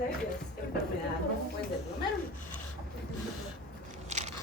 dice que es enfermedad pues, del glomérulo.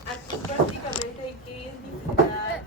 Aquí prácticamente hay que identificar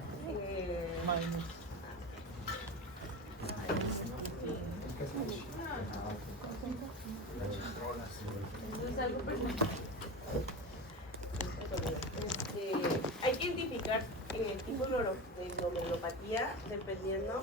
hay que identificar el tipo de glomerulopatía dependiendo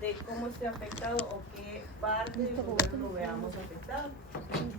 de cómo esté afectado o qué parte del glomérulo veamos afectado.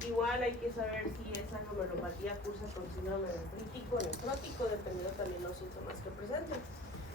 Igual hay que saber si esa glomerulopatía cursa con síndrome nefrítico, nefrótico, dependiendo también de los síntomas que presenten.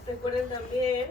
Recuerden también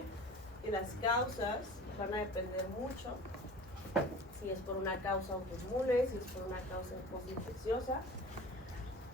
que las causas van a depender mucho si es por una causa autoinmune, si es por una causa postinfecciosa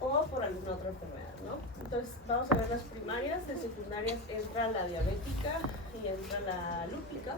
o por alguna otra enfermedad, ¿no? Entonces vamos a ver las primarias. De secundarias entra la diabética y entra la lúpica.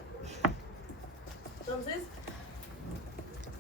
Entonces,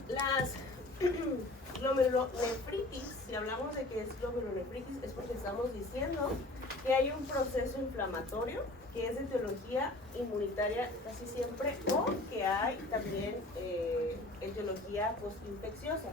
las glomerulonefritis, si hablamos de que es glomerulonefritis, es porque estamos diciendo que hay un proceso inflamatorio que es de etiología inmunitaria casi siempre, o que hay también etiología postinfecciosa.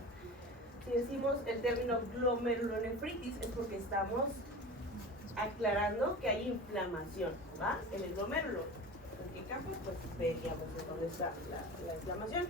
Si decimos el término glomerulonefritis es porque estamos aclarando que hay inflamación, ¿va? En el glomérulo. ¿En qué campo? Pues veríamos dónde está la inflamación.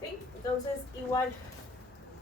¿Sí? Entonces, igual,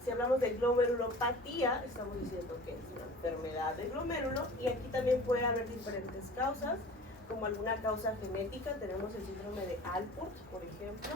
si hablamos de glomerulopatía, estamos diciendo que es una enfermedad del glomérulo, y aquí también puede haber diferentes causas, como alguna causa genética. Tenemos el síndrome de Alport, por ejemplo.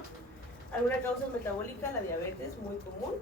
Alguna causa metabólica, la diabetes, muy común.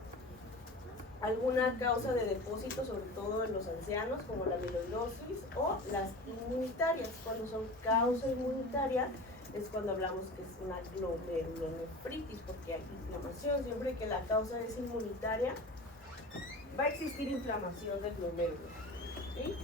Alguna causa de depósito, sobre todo en los ancianos, como la amiloidosis, o las inmunitarias. Cuando son causa inmunitaria es cuando hablamos que es una glomerulonefritis, porque hay inflamación. Siempre que la causa es inmunitaria, va a existir inflamación del glomérulo. ¿Sí?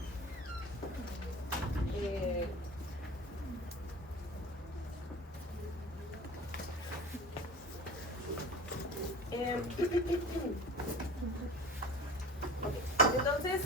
Entonces,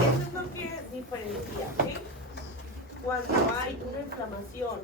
eso es lo que diferencia, ¿sí? Cuando hay una inflamación,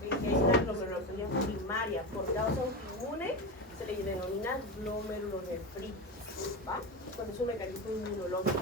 que hay una glomerulopatía primaria por causa autoinmune, se le denomina glomerulonefritis, ¿va? Cuando es un mecanismo inmunológico.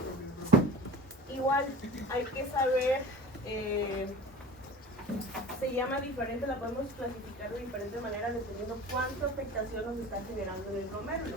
Igual hay que saber, se llama diferente, la podemos clasificar de diferente manera dependiendo cuánta afectación nos está generando en el glomérulo.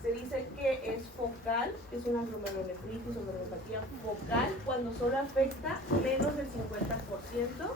Se dice que es focal, que es una glomerulonefritis o glomerulopatía focal, cuando solo afecta menos del 50%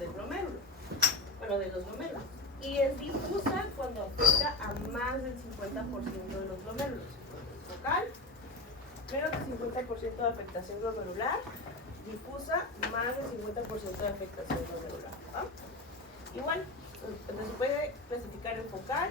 del glomérulo, bueno, de los glomérulos. Y es difusa cuando afecta a más del 50% de los glomérulos. Focal, menos del 50% de afectación glomerular. Difusa, más del 50% de afectación glomerular, ¿va? Igual, entonces se puede clasificar en focal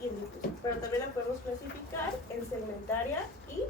y en difusa, pero también la podemos clasificar en segmentaria y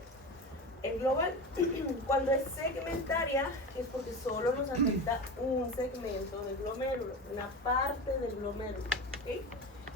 en global. Cuando es segmentaria es porque solo nos afecta un segmento del glomérulo, una parte del glomérulo, ¿okay?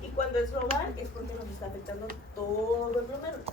Y cuando es global es porque nos está afectando todo el glomérulo,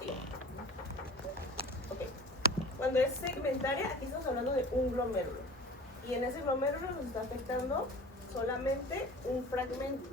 ¿sí? Okay. Cuando es segmentaria, aquí estamos hablando de un glomérulo, y en ese glomérulo nos está afectando solamente un fragmento.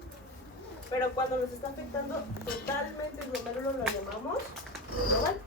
Pero cuando nos está afectando totalmente el glomérulo, lo llamamos global.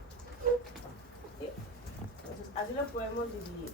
¿Sí? Entonces, así lo podemos dividir.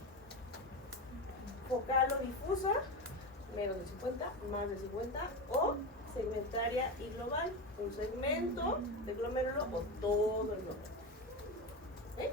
Focal o difusa, menos de 50, más de 50, o segmentaria y global, un segmento de glomérulo o todo el glomérulo. ¿Sí?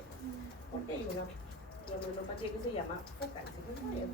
Porque hay una glomerulopatía que se llama focal segmentaria.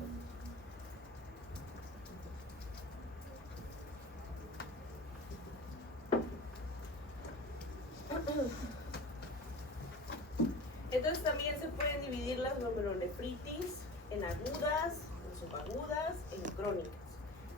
Entonces también se pueden dividir las glomerulonefritis en agudas, en subagudas, en crónicas.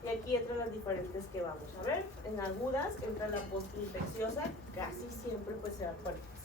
Y aquí entran las diferentes que vamos a ver. En agudas entra la postinfecciosa, casi siempre, pues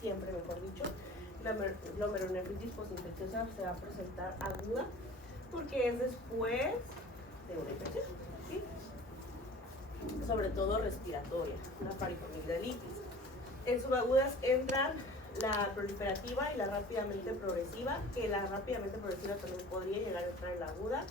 siempre mejor dicho, la glomerulonefritis postinfecciosa se va a presentar aguda porque es después de una infección, ¿sí? Sobre todo respiratoria, una faringoamigdalitis. En subagudas entran la proliferativa y la rápidamente progresiva, que la rápidamente progresiva también podría llegar a entrar en la aguda.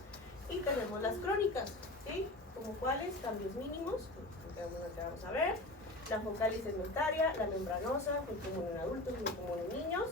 Y tenemos las crónicas, ¿sí? Como cuáles, cambios mínimos, que vamos a ver, la focal y segmentaria, la membranosa, muy común en adultos, muy común en niños.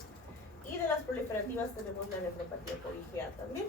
Y de las proliferativas tenemos la nefropatía por IgA también.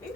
¿Sí?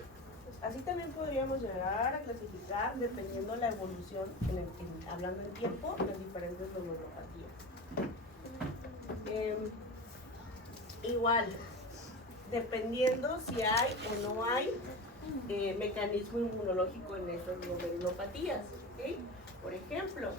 Así también podríamos llegar a clasificar, dependiendo la evolución, hablando en tiempo, las diferentes glomerulopatías. Igual, dependiendo si hay o no hay mecanismo inmunológico en esas glomerulopatías. ¿Okay? Por ejemplo,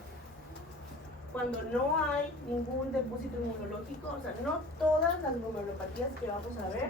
cuando no hay ningún depósito inmunológico, o sea, no todas las glomerulopatías que vamos a ver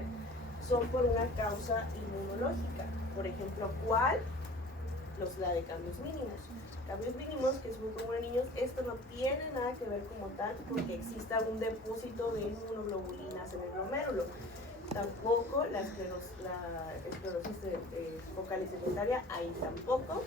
son por una causa inmunológica. Por ejemplo, ¿cuál? La de cambios mínimos. Cambios mínimos, que es muy común en niños, esto no tiene nada que ver como tal porque exista un depósito de inmunoglobulinas en el glomérulo. Tampoco la esclerosis focal y segmentaria, ahí tampoco.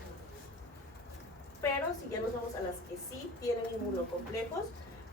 Pero si ya nos vamos a las que sí tienen inmunocomplejos,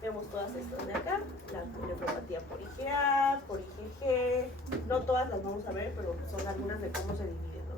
vemos todas estas de acá, la nefropatía por IgA, por IgG, no todas las vamos a ver, pero son algunas de cómo se dividen, ¿no?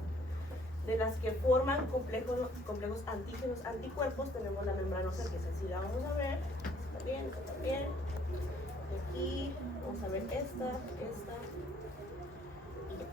De las que forman complejos antígenos, anticuerpos, tenemos la membranosa, que es así, la vamos a ver, esta también, aquí, vamos a ver esta, y ya.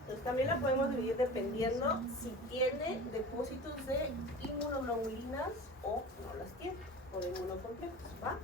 Entonces también la podemos dividir dependiendo si tiene depósitos de inmunoglobulinas o no las tiene, o de inmunocomplejos, ¿va?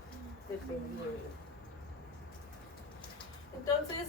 Dependiendo. Entonces,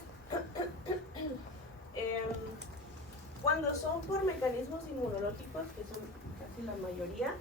cuando son por mecanismos inmunológicos, que son casi la mayoría,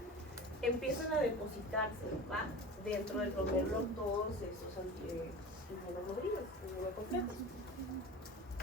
empiezan a depositarse, ¿va? Dentro del glomérulo todos esos inmunoglobulinas, inmunocomplejos.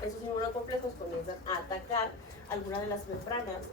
Esos inmunocomplejos comienzan a atacar alguna de las membranas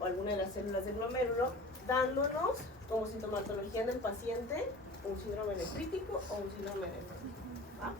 o alguna de las células del glomérulo, dándonos como sintomatología en el paciente un síndrome nefrítico o un síndrome nefrótico. ¿Va?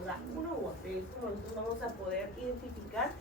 O sea, uno u otro. Y esto nosotros vamos a poder identificar,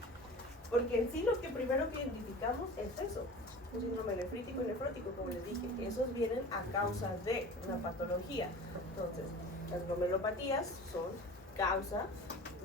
porque en sí lo que primero que identificamos es eso, un síndrome nefrítico y nefrótico, como les dije. Esos vienen a causa de una patología. Entonces, las glomerulopatías son causa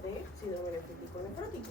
de síndrome nefrítico nefrótico.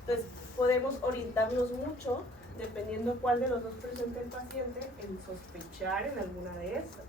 Entonces, podemos orientarnos mucho, dependiendo cuál de los dos presente el paciente, en sospechar en alguna de estas.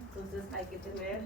Entonces, hay que tener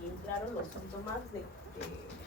bien claros los síntomas de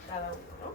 cada uno, ¿no?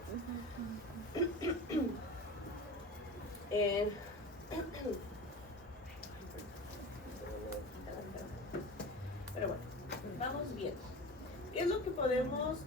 Pero bueno, vamos viendo. ¿Qué es lo que podemos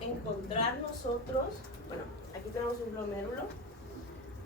encontrar nosotros? Bueno, aquí tenemos un glomérulo.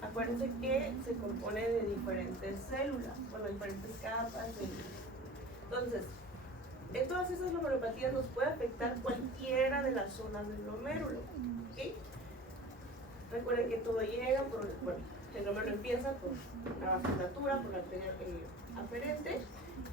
Acuérdense que se compone de diferentes células, bueno, diferentes capas. Entonces, en todas esas glomerulopatías nos puede afectar cualquiera de las zonas del glomérulo. ¿Okay? Recuerden que todo llega por, bueno, el glomérulo empieza por la vasculatura, por la arteria aferente,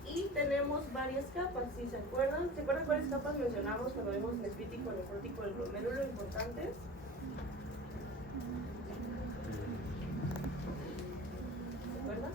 y tenemos varias capas. ¿Sí se acuerdan? ¿Se acuerdan cuáles capas mencionamos cuando vimos nefrítico, nefrótico del glomérulo importantes? ¿Se acuerdan?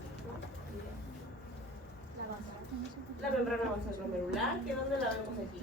La membrana basal glomerular, que ¿dónde la vemos aquí?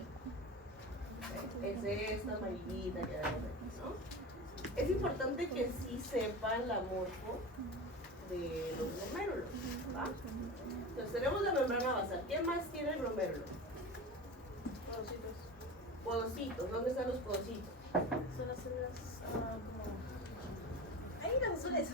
Es esta amarillita que vemos aquí, ¿no? Es importante que sí sepan la morfo de los glomérulos, ¿va? Entonces tenemos la membrana basal. ¿Qué más tiene el glomérulo? Podocitos. Podocitos. ¿Dónde están los podocitos? Son las células como... Ahí las azules.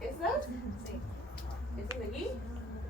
¿Estas? Sí. ¿Estas de aquí?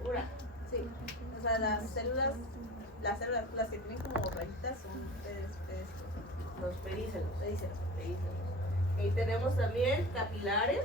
Una. Sí. O sea, las células que tienen como rayitas son Los pedícelos. Y tenemos también capilares.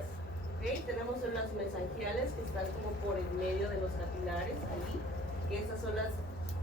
¿Okay? Tenemos células mesangiales que están como por el medio de los capilares, ahí, que estas son las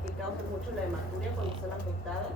que causan mucho la hematuria cuando están afectadas.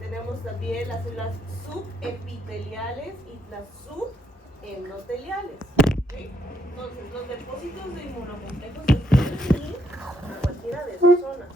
Tenemos también las células subepiteliales y las subendoteliales. ¿Okay? Entonces, los depósitos de inmunocomplejos se pueden ir a cualquiera de esas zonas.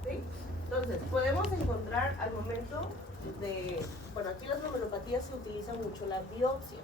¿Okay? Entonces, podemos encontrar al momento de, bueno, aquí las glomerulopatías se utiliza mucho la biopsia.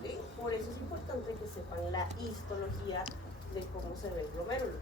¿Sí? Por eso es importante que sepan la histología de cómo se ve el glomérulo.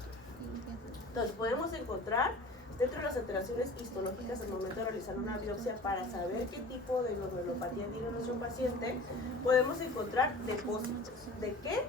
Entonces podemos encontrar dentro de las alteraciones histológicas al momento de realizar una biopsia para saber qué tipo de glomerulopatía tiene nuestro paciente. Podemos encontrar depósitos. ¿De qué?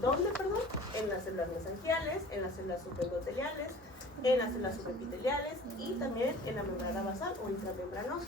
¿Dónde, perdón? En las células mesangiales, en las células subendoteliales, en las células subepiteliales y también en la membrana basal o intramembranosa.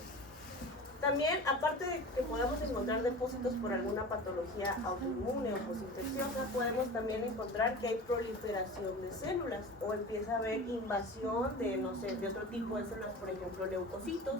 También, aparte de que podamos encontrar depósitos por alguna patología autoinmune o postinfecciosa, podemos también encontrar que hay proliferación de células o empieza a haber invasión de, no sé, de otro tipo de células, por ejemplo, leucocitos.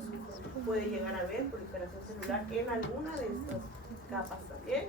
Puede llegar a haber proliferación celular en alguna de estas capas también.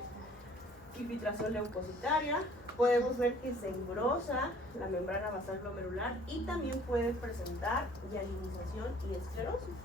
Infiltración leucocitaria. Podemos ver que se engrosa la membrana basal glomerular y también puede presentar hialinización y esclerosis.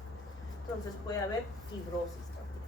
Entonces puede haber fibrosis también.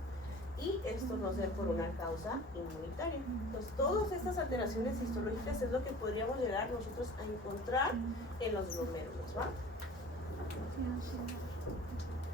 Y esto no es por una causa inmunitaria. Entonces todas estas alteraciones histológicas es lo que podríamos llegar nosotros a encontrar en los glomérulos, ¿va?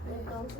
Entonces,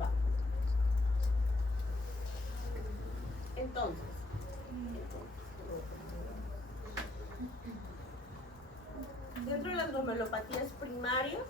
va. Entonces, dentro de las glomerulopatías primarias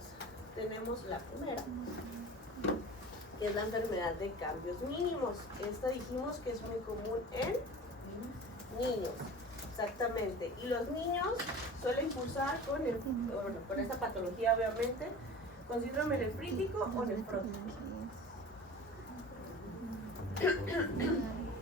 tenemos la primera, que es la enfermedad de cambios mínimos. Esta dijimos que es muy común en niños, exactamente. Y los niños suelen cursar con esta patología, obviamente, con síndrome nefrítico o nefrótico.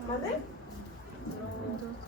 ¿Vale?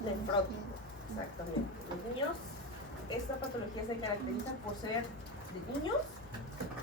Nefrótico, exactamente. Los niños, esta patología se caracteriza por ser de niños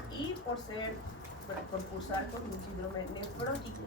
y por cursar con un síndrome nefrótico.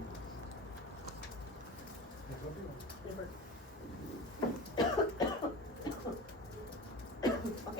Ok,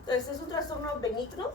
entonces es un trastorno benigno,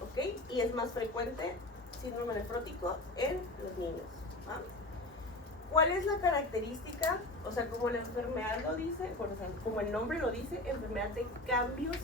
ok, y es más frecuente síndrome nefrótico en los niños. ¿Ah? ¿Cuál es la característica? O sea, como la enfermedad lo dice, bueno, o sea, como el nombre lo dice, enfermedad de cambios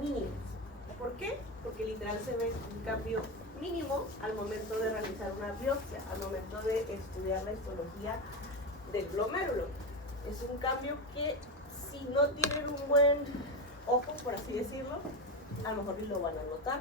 mínimos. ¿Por qué? Porque literal se ve un cambio mínimo al momento de realizar una biopsia, al momento de estudiar la histología del glomérulo. Es un cambio que si no tienen un buen ojo, por así decirlo, a lo mejor ni lo van a notar.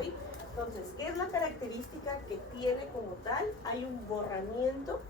¿Sí? Entonces, ¿qué es la característica que tiene como tal? Hay un borramiento,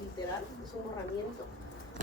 literal, es un borramiento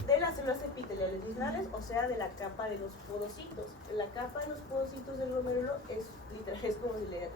de las células epiteliales viscerales, o sea, de la capa de los podocitos. La capa de los podocitos del glomérulo es literal, es como si le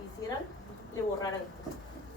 borraran,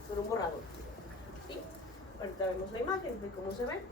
por un borrador. ¿Sí? Ahorita vemos la imagen de cómo se ve.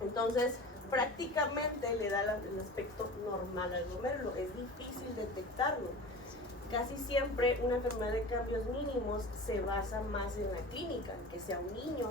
Entonces, prácticamente le da el aspecto normal al glomérulo, es difícil detectarlo. Casi siempre una enfermedad de cambios mínimos se basa más en la clínica, que sea un niño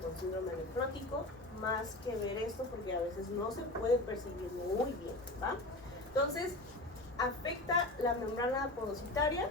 con síndrome nefrótico, más que ver esto porque a veces no se puede percibir muy bien, ¿va? Entonces, afecta la membrana podocitaria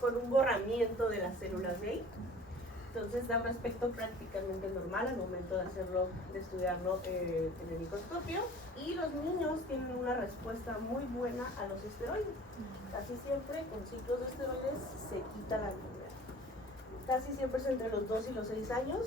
con un borramiento de las células Ley. Entonces da un aspecto prácticamente normal al momento de hacerlo, de estudiarlo en el microscopio. Y los niños tienen una respuesta muy buena a los esteroides. Casi siempre con ciclos de esteroides se quita la enfermedad. Casi siempre es entre los 2 y los 6 años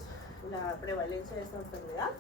la prevalencia de esta enfermedad.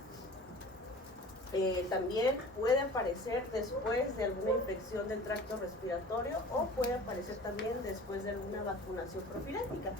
También puede aparecer después de alguna infección del tracto respiratorio o puede aparecer también después de alguna vacunación profiláctica.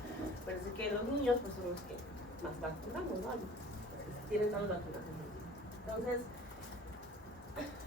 Parece que los niños pues son los que más vacunamos, ¿no? Tienen todas las vacunas. Entonces,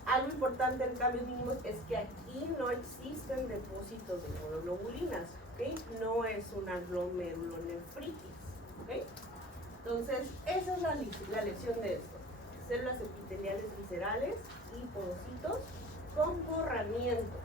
algo importante en cambios mínimos es que aquí no existen depósitos de monoglobulinas, ¿ok? No es una glomerulonefritis, ¿ok? Entonces, esa es la lección de esto. Células epiteliales viscerales y podocitos con borramiento,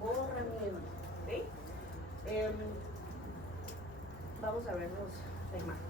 ¿ok? Vamos a vernos la imagen.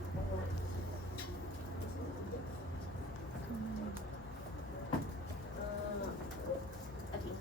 Aquí.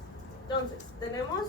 Entonces, tenemos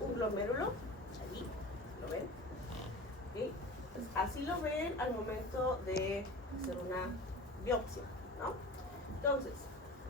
un glomérulo, allí, ¿lo ven? ¿Okay? Pues así lo ven al momento de hacer una biopsia, ¿no? Entonces,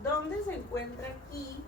¿dónde se encuentra aquí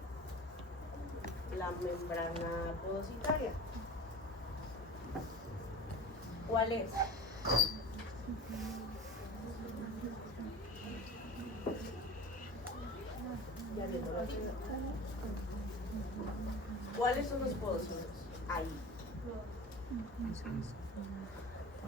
la membrana podocitaria? ¿Cuál es? ¿Cuáles son los podocitos? Ahí.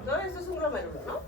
Todo esto es un glomérulo, ¿no?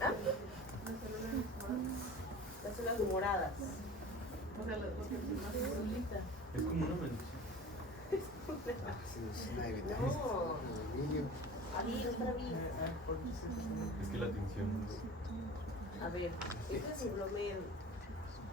¿Ah? Las células moradas. O sea, porque es más bolita. Es como una mancha. No. Ahí, otra vez. Es que la tinción. A ver, este es el bromeo.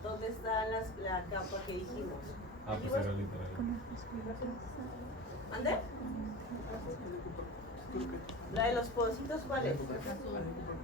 ¿Dónde está la capa que dijimos? Ah, pues era literal. ¿Mande? La de los podocitos, ¿cuál es?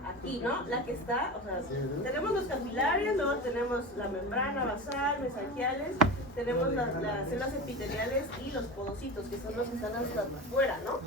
Aquí, ¿no? La que está, o sea, tenemos los capilares, luego tenemos la membrana basal, mesangiales, tenemos las células epiteliales y los podocitos, que son los que están hasta afuera, ¿no?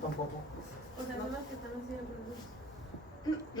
Tampoco. O sea, no las que están así de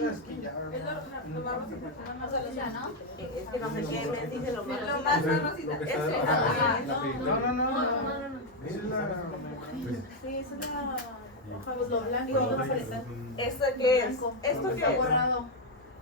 No, es que ya. Es lo más rosita. O sea, los ¿no? Es que no sé qué me dice lo más. Lo más rosita. Lo que Es está- ajá, la no. película. No. Esa es la. Sí, esa es la hoja Pues lo blanco. Digo, hoja parietral. ¿Esto qué es? ¿Esto qué Está es? borrado.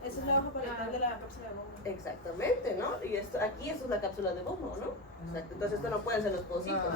Esa es la hoja parietral de la cápsula de bomba. Exactamente, ¿no? Y esto, aquí esto es la cápsula de bombo, ¿no? Exacto. Entonces esto no pueden ser los podocitos.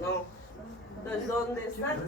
No. Entonces, ¿dónde están?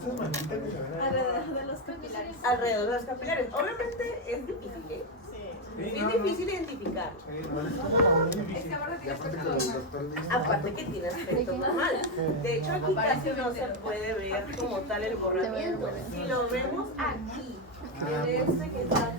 Alrededor de los capilares. Alrededor de los capilares. Obviamente es difícil, ¿eh? Sí. Es difícil identificar. Es que ahora tiene aspecto normal. Aparte que tiene aspecto normal. De hecho, aquí casi no se puede ver como tal el borramiento. Si lo vemos aquí, en este que está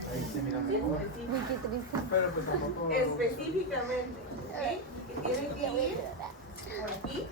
Pero pues tampoco. específicamente, ¿ok? Que tiene que ir por aquí.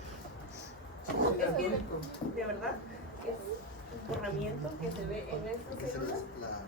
Es que, de verdad, es un borramiento que se ve en estas células,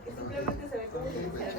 que simplemente se ve como si fuera.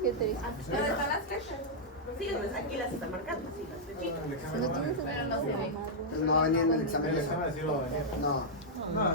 Qué triste. ¿Dónde están las flechas? Sí, entonces aquí las está marcando, sí, las flechitas. Pero no se ve. No venía en el examen. El examen sí lo venía. No. No.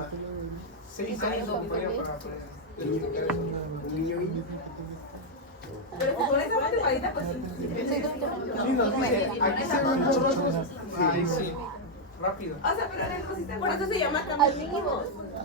6 años no podía para El niño y Pero si pones esa matemática, pues sí. Sí, nos dice. Aquí se ven todos. Ahí sí. Rápido. O sea, pero en el rosita. Por eso se llama cambios.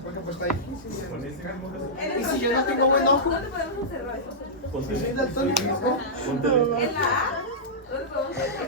Porque pues está difícil. Con ese mismo. En el ¿Y si yo rosita, no tengo buen ojo? ¿dónde podemos observar eso? Ponte. ¿Soy daltónico? Ponte. En la A. ¿Dónde podemos ver eso?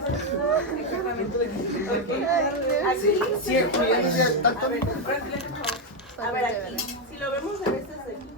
Exactamente. Aquí, sí, ya no sé, tanto. a ver, a ver aquí, si lo vemos en este de aquí,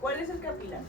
¿cuál es el capilar?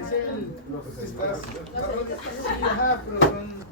Es el. Los estás. Ajá, pero son.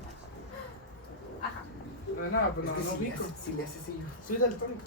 Pero no, pues no ubico. Si le hace así. Soy daltónico.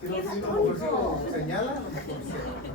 ¿Qué es daltónico? ¿Señala?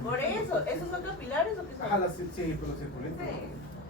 Por eso, ¿esos son capilares o qué Ajá, son? sí, pero los circulitos.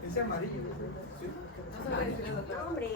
Ese amarillo. ¿Sí? No, hombre,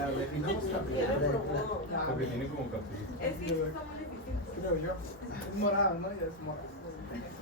A ver, definamos ¿qué capilar. reprobó? Porque tiene como capullo. Es que eso está muy difícil. Creo yo. Es morado, ¿no? Ya es morado.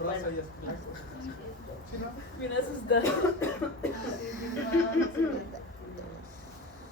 Rosa ya es blanco. ¿Sí, no? Bien asustado.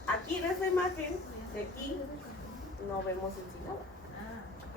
Aquí en esta imagen, de aquí, no vemos en sí nada. ¿Ok?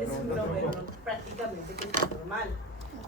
Es un número prácticamente que está normal.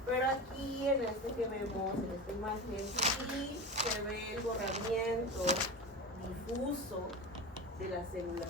Pero aquí en este que vemos, en esta imagen, sí se ve el borramiento difuso de las células.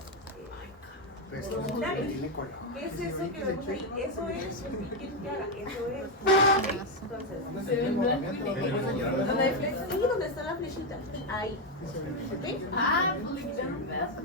Tiene color. ¿Qué es eso que vemos ahí? Eso es lo que quiero que haga, eso es. Entonces, Se ve en blanco y negro. ¿dónde hay flecha? Sí, ¿dónde está la flechita? Ahí. ¿Ok? Ah, pues le quitaron un pedazo.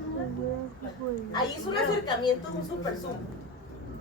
Ahí es un acercamiento, un super zoom.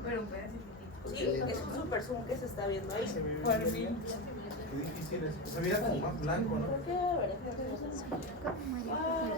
Pero un pedacito. ¿Sí? Es un super zoom que se está viendo ahí. Qué difícil es. Se veía como más blanco, ¿no? ¿Por qué? A ver,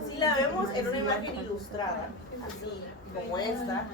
si la vemos en una imagen ilustrada, así como esta,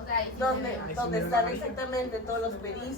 O sea, ahí sí donde están exactamente todos los pedículos,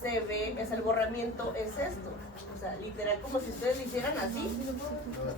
se ve, es el borramiento, es esto. O sea, literal, como si ustedes lo hicieran así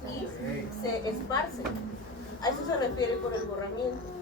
y se esparce. A eso se refiere con el borramiento.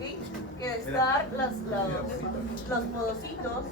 ¿Sí? Que de estar los podocitos,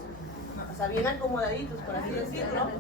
o sea, bien acomodaditos, por así decirlo,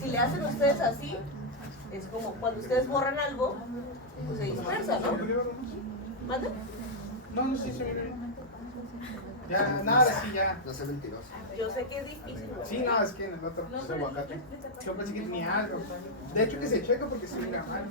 si le hacen ustedes así, es como cuando ustedes borran algo, pues se dispersa, ¿no? ¿Mande? No, sí, se ve bien. Ya, nada, sí, ya. No sea mentiroso. Yo sé que es difícil, ¿no? Sí, no, es que en el otro es aguacate. Yo pensé que tenía algo. De hecho, que se checa porque se mira mal.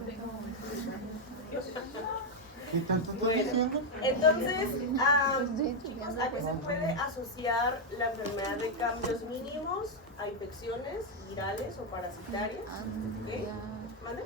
¿Qué tanto estás Bueno, diciendo? entonces, Sí, chicos, ¿a qué se puede asociar la enfermedad de cambios mínimos a infecciones virales o parasitarias? ¿Ok? ¿Vale?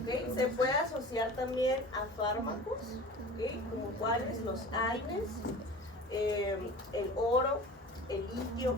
¿Ok? Se puede asociar también a fármacos, ¿ok? Como cuáles, los AINES, el oro, el litio,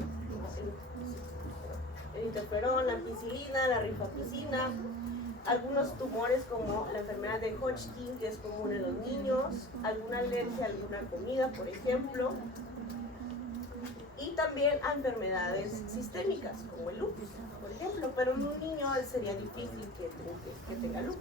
el interferón, la ampicilina, la rifampicina, algunos tumores como la enfermedad de Hodgkin, que es común en los niños, alguna alergia a alguna comida, por ejemplo, y también a enfermedades sistémicas, como el lupus, por ejemplo, pero en un niño sería difícil que tenga lupus,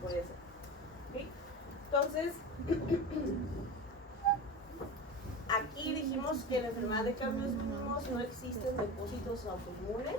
podría ser. ¿Sí? Entonces, aquí dijimos que en la enfermedad de cambios mínimos no existen depósitos autoinmunes.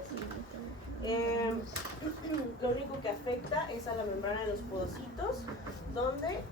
Lo único que afecta es a la membrana de los podocitos, donde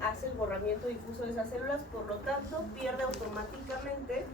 hace el borramiento difuso de esas células, por lo tanto pierde automáticamente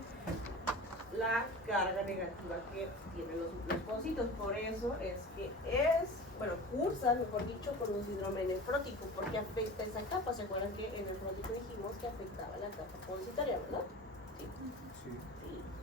la carga negativa que tienen los podocitos. Por eso es que cursa, mejor dicho, con un síndrome nefrótico, porque afecta esa capa. ¿Se acuerdan que en el nefrótico dijimos que afectaba la capa podocitaria, verdad? Sí. Sí.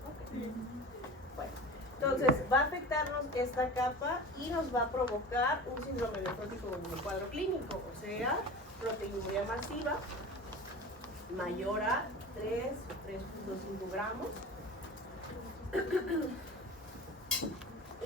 Ok. Bueno. Entonces, va a afectarnos esta capa y nos va a provocar un síndrome nefrótico como un cuadro clínico, o sea, proteinuria masiva mayor a 3.5 gramos.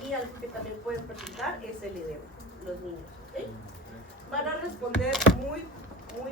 Y algo que también pueden presentar es el edema, los niños. ¿Okay? Van a responder muy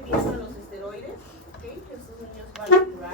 bien a los esteroides. ¿Okay? Estos niños van a curar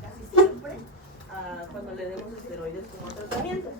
casi siempre cuando le demos esteroides como tratamiento.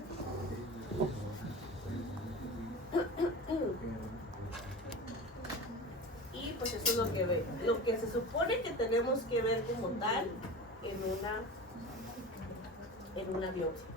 Y pues eso es lo que se supone que tenemos que ver como tal en una biopsia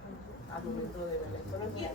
al momento de ver la ecografía.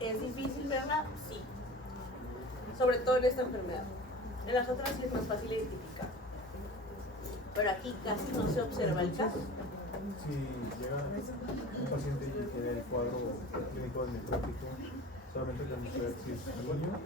¿Es difícil verla? Sí. Sobre todo en esta enfermedad. En las otras sí es más fácil identificar. Pero aquí casi no se observa el caso. Si llega un paciente y tiene el cuadro clínico del nefrótico, solamente tenemos que ver si es un niño.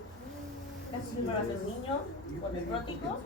Casi siempre va a ser un niño con nefrótico.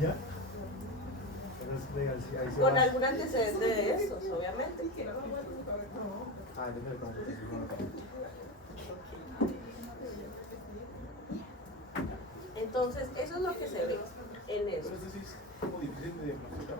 ¿Ya? Entonces, ahí se Con va. algún antecedente de estos, obviamente. Ah, entonces como que Entonces, eso es lo que se ve en eso. Es como difícil de diagnosticar.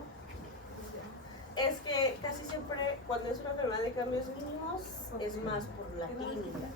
Es que casi siempre cuando es una enfermedad de cambios mínimos es más por la clínica.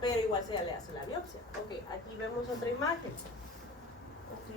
Pero igual se le hace la biopsia. Ok, aquí vemos otra imagen. Ok.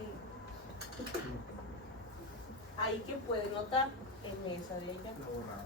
Ahí que puede notar en esa de ella.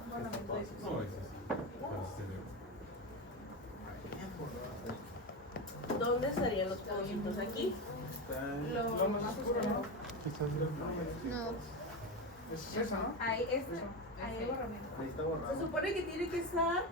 No, es así. Así se ve. ¿Dónde estarían los podocitos? Aquí. Lo más oscuro, ¿no? No. Es esa, ¿no? Ahí, ahí hay borramiento. Ahí está Se borrado. supone que tiene que estar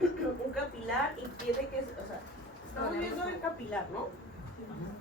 un capilar y tiene que, o sea, estamos viendo el capilar, ¿no?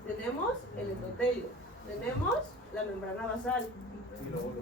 Tenemos el endotelio, tenemos la membrana basal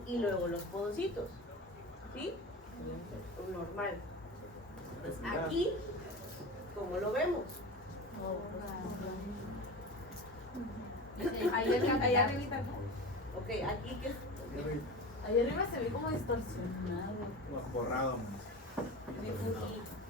y luego los podocitos, ¿sí? Normal. Pues aquí, ¿cómo lo vemos? Ahí arriba. Ok, aquí que Ahí arriba se ve como distorsionado. Borrado.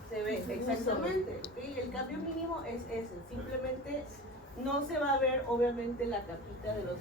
se ve exactamente. ¿Sí? El cambio mínimo es ese. Simplemente no se va a ver, obviamente, la capita de los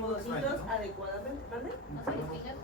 podocitos adecuadamente. ¿Vale? No se le fija.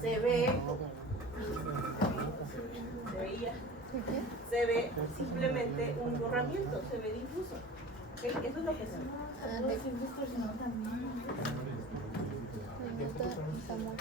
Se ve, se ve simplemente un borramiento, se ve difuso. ¿Okay? Eso es lo que se ve. Ah, de que distorsionado también. Está muy.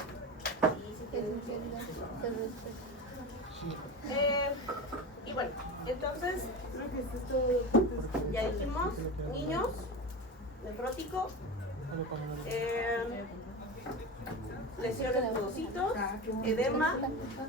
Y bueno, entonces, ya dijimos, niños, nefrótico, lesiones de podocitos, edema,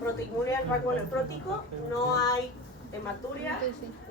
proteinuria al rango nefrótico, no hay hematuria,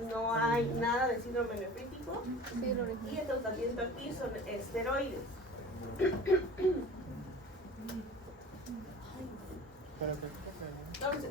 no hay nada de síndrome nefrítico, y el tratamiento aquí son esteroides. Entonces,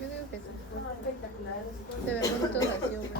Yo digo que sí. Bueno, espectacular. Se ven bonitos así, hombre.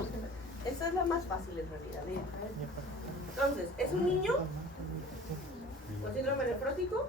Esta es la más fácil en realidad. ¿Eh? Entonces, es un niño con síndrome nefrótico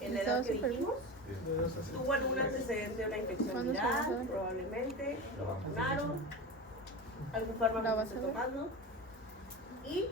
en la edad que dijimos. Tuvo algún antecedente de una infección viral, probablemente, lo vacunaron, algún fármaco que esté tomando. Y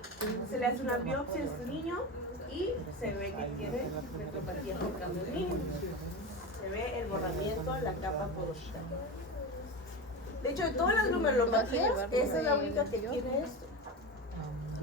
se le hace una biopsia a este niño y se ve que tiene nefropatía por cambios mínimos. Se ve el borramiento en la capa podosa. De hecho, de todas las glomerulopatías, esa es la única que tiene esto.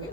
¿Sí?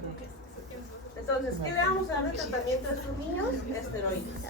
Entonces, ¿qué le vamos a dar de tratamiento a estos niños? Esteroides.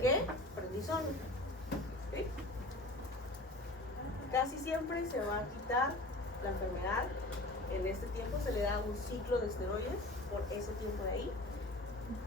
¿Qué? Prednisona. ¿Sí? Casi siempre se va a quitar la enfermedad. En este tiempo se le da un ciclo de esteroides por ese tiempo de ahí.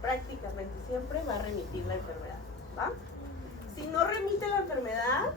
Prácticamente siempre va a remitir la enfermedad. ¿Va? Si no remite la enfermedad,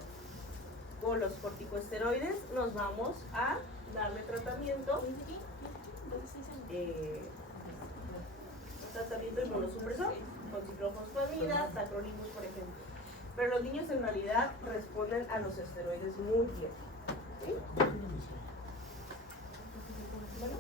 con los corticosteroides nos vamos a darle tratamiento. Tratamiento inmunosupresor con ciclofosfamida, tacrolimus, por ejemplo. Pero los niños en realidad responden a los esteroides muy bien. ¿Sí? Bueno,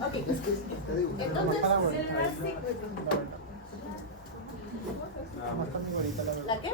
ok, entonces, ¿la qué?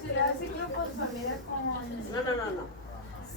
Se le da ciclofosfamida con... No.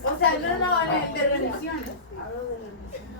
O sea, no, en el de remisión. Hablo de remisión.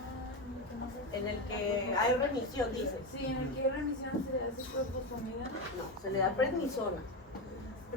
En el que hay remisión, dice. Sí, en el que hay remisión se le da ciclofosfamida. No, se le da prednisona.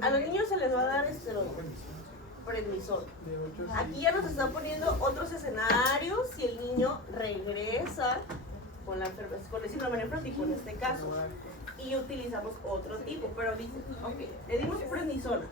A los niños se les va a dar esteroides. Prednisona. Aquí ya nos están poniendo otros escenarios si el niño regresa con la enfermedad, con el síndrome nefrótico en este caso, y utilizamos otro tipo, pero dicen, ok, le dimos prednisona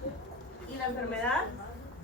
y la enfermedad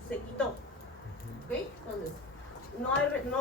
se quitó, ok, entonces no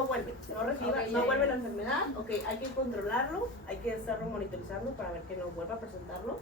vuelve la enfermedad, ok, hay que controlarlo, hay que estarlo monitorizando para ver que no vuelva a presentarlo,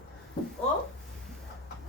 o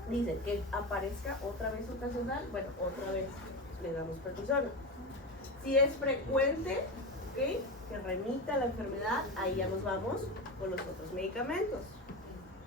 dicen que aparezca otra vez ocasional, bueno, otra vez le damos prednisona. Si es frecuente, ¿okay?, que remita la enfermedad, ahí ya nos vamos con los otros medicamentos,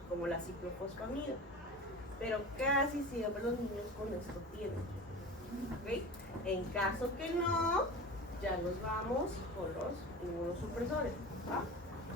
como la ciclofosfamida. Pero casi siempre los niños con esto tienen. ¿Okay? En caso que no, ya nos vamos con los inmunosupresores, ¿va?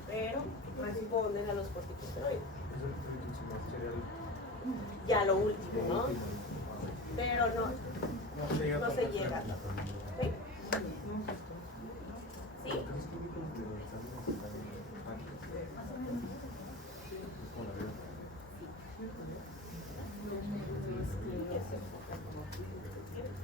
Pero responden a los corticosteroides. Ya lo último, ¿no? Pero no se llega. ¿Sí? ¿Sí?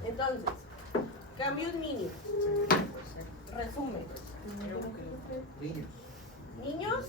Entonces, cambios mínimos. Resumen. Niños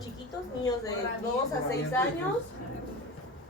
chiquitos, niños de 2 a 6 años,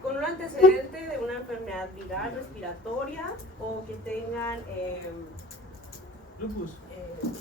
con un antecedente de una enfermedad viral respiratoria o que tengan lupus.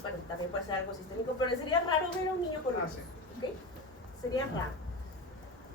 Bueno, también puede ser algo sistémico, pero sería raro ver a un niño con lupus, ¿ok? Sería raro.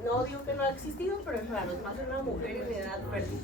No digo que no ha existido, pero es raro, es más una mujer en edad fértil.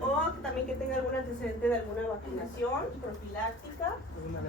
O también que tenga algún antecedente de alguna vacunación profiláctica,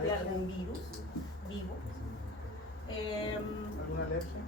de algún virus vivo.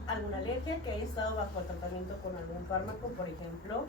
¿Alguna alergia? Que haya estado bajo tratamiento con algún fármaco, por ejemplo,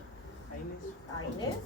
AINES,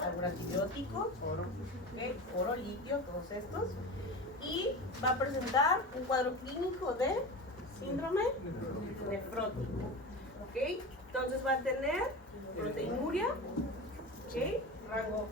algún antibiótico, oro, litio, todos estos. Y va a presentar un cuadro clínico de síndrome nefrótico. ¿Ok? Entonces va a tener proteinuria, ¿ok?, rango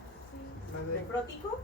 nefrótico,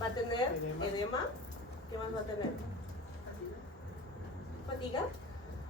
va a tener edema. ¿Qué más va a tener? Fatiga.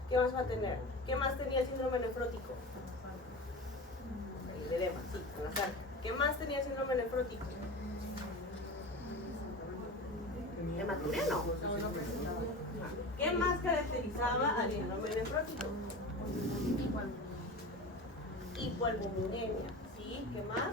¿Qué más va a tener? ¿Qué más tenía el síndrome nefrótico? El edema, sí, con la sal. ¿Qué más tenía el síndrome nefrótico? Hematuria no. ¿Qué más caracterizaba al síndrome nefrótico? Hipoalbuminemia, ¿sí? ¿Qué más?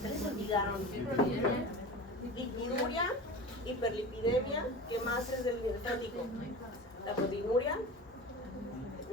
Se les olvidaron. Lipiduria, hiperlipidemia. ¿Qué más es del nefrótico? La proteinuria.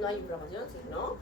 No hay inflamación, ¿sí? ¿No?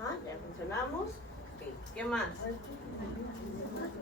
Ajá, ya mencionamos. Okay. ¿Qué más?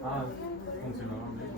Ah, funcionaba menos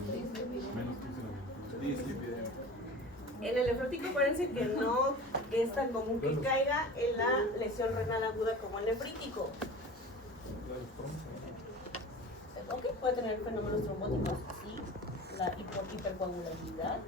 funcionamiento. En el nefrótico, acuérdense que no es tan común que caiga en la lesión renal aguda como el nefrítico. Ok, puede tener fenómenos trombóticos, sí. La hipercoagulabilidad.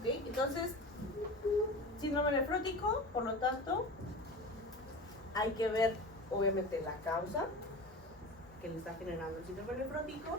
Ok, entonces, síndrome nefrótico, por lo tanto, hay que ver, obviamente, la causa que le está generando el síndrome nefrótico.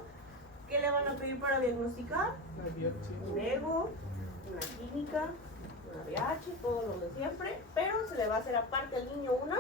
¿Qué le van a pedir para diagnosticar? La biopsia. Un ego, una química, una VH, todo lo de siempre, pero se le va a hacer aparte al niño una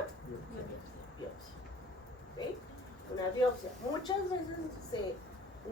biopsia. ¿Okay? Una biopsia. Muchas veces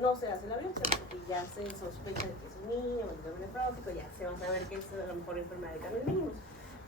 no se hace la biopsia porque ya se sospecha de que es un niño, un síndrome nefrótico, ya se va a saber que es a lo mejor enfermedad de cambios mínimos.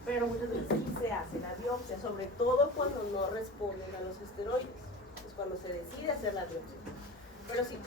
Pero muchas veces sí se hace la biopsia, sobre todo cuando no responden a los esteroides. Es cuando se decide hacer la biopsia. Pero sí,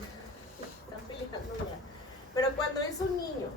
están peleando ya. Pero cuando es un niño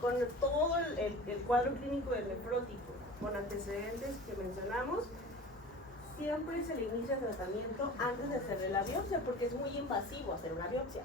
con todo el cuadro clínico del nefrótico, con antecedentes que mencionamos, siempre se le inicia el tratamiento antes de hacerle la biopsia, porque es muy invasivo hacer una biopsia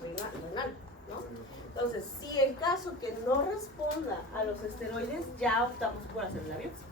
renal, ¿no? Entonces, si en caso que no responda a los esteroides, ya optamos por hacer la biopsia,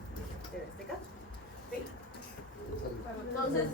en este caso, ¿sí? Entonces,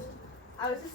a veces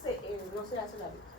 no se hace la biopsia.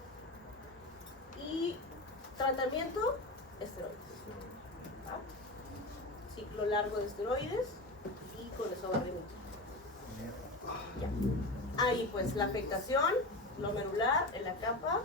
Y tratamiento, esteroides. ¿Ah? Ciclo largo de esteroides y con eso va a venir. Ya. Ahí pues la afectación glomerular en la capa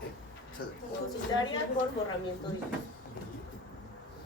podocitaria con borramiento difuso.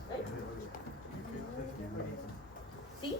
¿Okay? ¿Sí?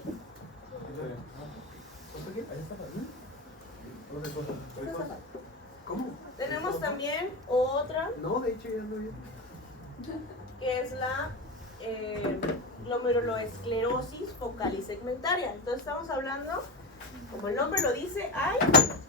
¿Cómo? Tenemos también otra No, de hecho ya no vi. que es la glomeruloesclerosis focal y segmentaria. Entonces estamos hablando, como el nombre lo dice, hay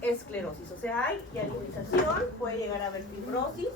esclerosis, o sea, hay hialinización, puede llegar a haber fibrosis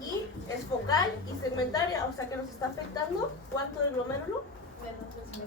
y es focal y segmentaria, o sea que nos está afectando ¿cuánto del glomérulo?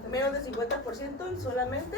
Menos del 50% y solamente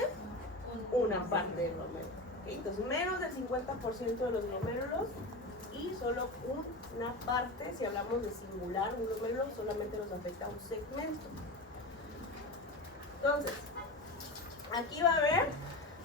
una parte del glomérulo. ¿Okay? Entonces menos del 50% de los glomérulos y solo una parte, si hablamos de singular, un glomérulo solamente nos afecta un segmento. Entonces, aquí va a haber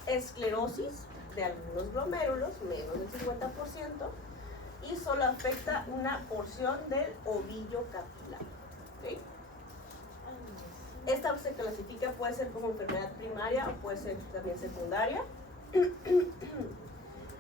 esclerosis de algunos glomérulos, menos del 50%, y solo afecta una porción del ovillo capilar. ¿Okay? Esta se clasifica, puede ser como enfermedad primaria o puede ser también secundaria.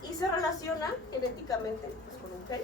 Y se relaciona genéticamente pues, con un gen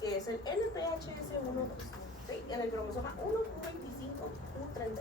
que es el NPHS1-2, ¿sí? En el cromosoma 1Q25Q31.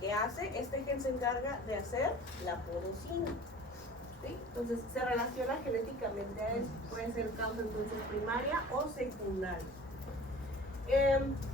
¿Qué hace? Este gen se encarga de hacer la podocina. ¿Sí? Entonces se relaciona genéticamente a eso. Puede ser causa entonces primaria o secundaria.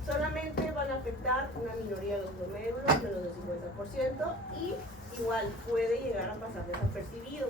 Solamente van a afectar una minoría de los glomérulos, menos del 50%, y igual puede llegar a pasar desapercibido.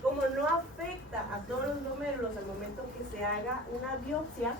Como no afecta a todos los glomérulos al momento que se haga una biopsia,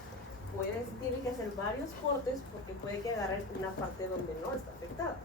tiene que hacer varios cortes porque puede que agarren una parte donde no está afectada,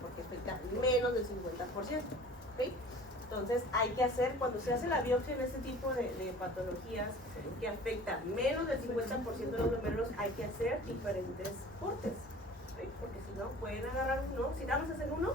porque afecta menos del 50%. ¿Okay? Entonces hay que hacer, cuando se hace la biopsia en este tipo de patologías que afecta menos del 50% de los glomérulos, hay que hacer diferentes cortes, ¿sí? Porque si no pueden agarrar uno, si vamos a hacer uno,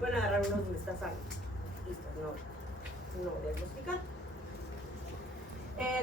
pueden agarrar uno donde está sano, listo, no diagnosticar.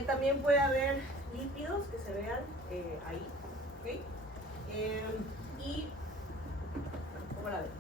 También puede haber lípidos que se vean ahí, ¿okay? Y ¿cómo la vemos?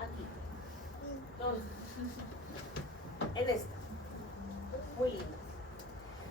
Aquí. Entonces, en esta. Muy linda.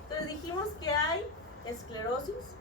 Entonces dijimos que hay esclerosis,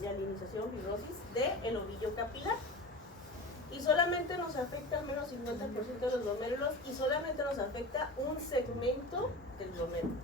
hialinización, fibrosis del ovillo capilar. Y solamente solamente nos afecta al menos 50% de los glomérulos y solamente nos afecta un segmento del glomérulo.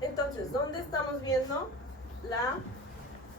Entonces, ¿dónde estamos viendo la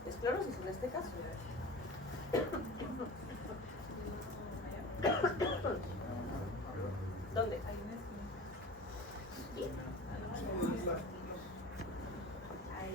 esclerosis en este caso? ¿Dónde? Aquí.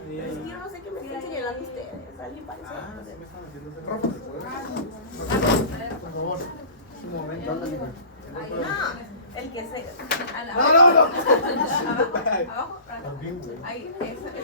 Es que yo no sé qué me están señalando ustedes. ¿Alguien parece? Por favor. Es un momento. No, el que se... Abajo. También, güey. Ahí,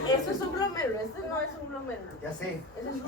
Eso es un glomérulo, este no es un glomérulo. Ya sé. Ese es un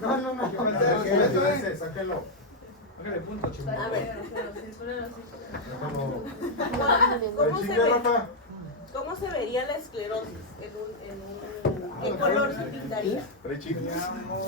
No. Sáquenlo. Bájale punto, chico. A ver, Déjalo. ¿cómo se Chicle, ve? Rafa. ¿Cómo se vería la esclerosis? ¿Qué color se pintaría? Trae chicle.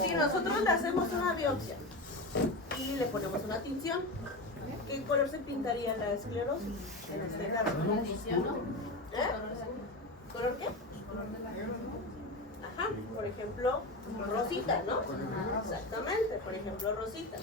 Si nosotros le hacemos una biopsia y le ponemos una tinción, ¿qué color se pintaría la esclerosis en este caso? ¿Eh? ¿Color qué? Ajá, por ejemplo, rosita, ¿no? Exactamente, por ejemplo, rosita.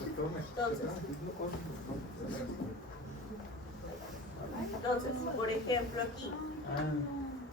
Entonces, por ejemplo, aquí.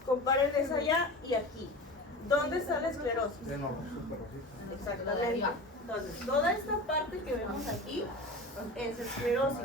Comparen esa allá y aquí. ¿Dónde está la esclerosis? De nuevo, súper rosita. Exactamente. Entonces, toda esta parte que vemos aquí es esclerosis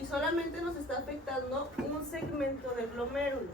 y solamente nos está afectando un segmento del glomérulo.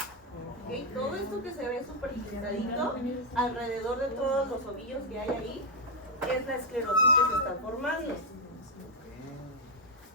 ¿Okay? Todo esto que se ve superficialito alrededor de todos los ovillos que hay ahí es la esclerosis que se está formando.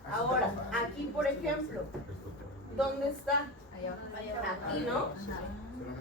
Ahora, aquí por ejemplo, ¿dónde está? Aquí, ¿no?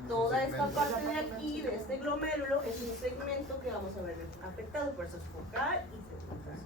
Toda esta parte de aquí, de este glomérulo, es un segmento que vamos a ver afectado, por eso es focal y segmental.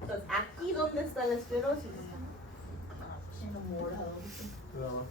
Entonces, ¿aquí dónde está la esclerosis?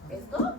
¿Esto?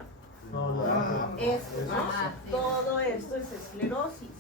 No, Esto, ¿no? Todo esto es esclerosis,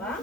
¿va?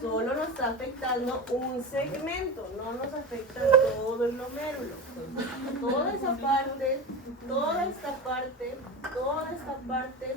Solo nos está afectando un segmento, no nos afecta todo el glomérulo. Entonces, toda esa parte, toda esta parte, toda esta parte.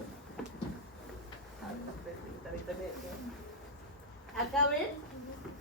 Acá ven,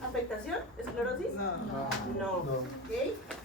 afectación, esclerosis. No. ¿Ok?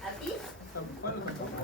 Aquí.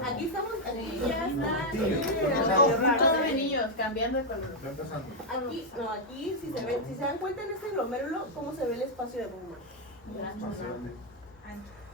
Aquí estamos, aquí ya está. Muchos de niños cambiando de color. Está empezando. Aquí, no, aquí si se dan cuenta en este glomérulo, ¿cómo se ve el espacio de pulmón?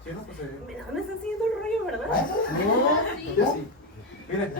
Sí, no, pues Mira, me está haciendo el rollo, ¿verdad? yo sí. Miren,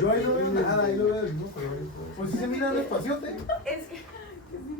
yo ahí no veo nada, ahí no veo el mismo color. pues sí se mira el espaciote. Es que,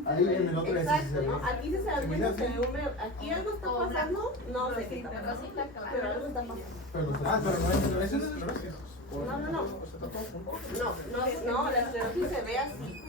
Ahí en el otro exacto, ¿no? Aquí si se dan cuenta, se ve aquí algo está pasando, no sé qué está pasando, pero algo está pasando. Pero Pero no es, eso es esclerosis. No, la esclerosis se ve así.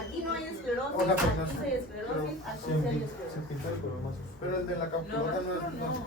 Aquí no hay esclerosis, O sea, pero aquí sí hay esclerosis, aquí sí hay se esclerosis. pinta el color más oscuro. Pero el de la capsulota no está normal.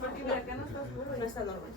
Porque mira, acá no está oscuro. No está normal.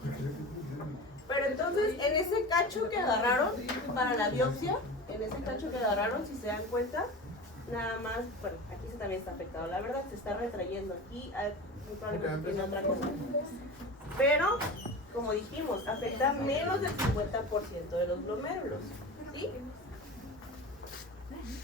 Pero entonces, en ese cacho que agarraron para la biopsia, en ese cacho que agarraron, si se dan cuenta, nada más, bueno, aquí se también está afectado, la verdad, se está retrayendo. Aquí probablemente tiene otra cosa. Pero, como dijimos, afecta menos del 50% de los glomérulos. ¿Sí?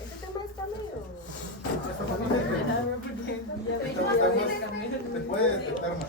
Este tema está medio... Se puede detectar más.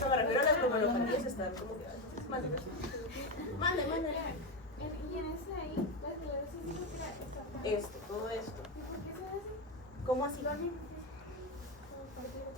No, me refiero a las glomerulopatías, están como que... Mande. Y en ese ahí, la esclerosis dijo que era esta parte. Esto, todo esto. ¿Y por qué se ve así? ¿Cómo así, Gaby? Como partido.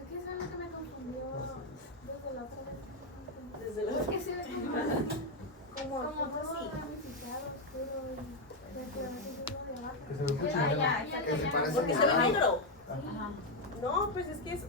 Es que eso es lo que me confundió desde la otra vez. Desde la... Es que se ve como así, ¿Cómo como así? todo ramificado, oscuro y la esclerosis es lo de abajo. Que se ve mucho Ah, negro. ya, Que se parece Porque se ve negro. Ajá. No, pues es que eso...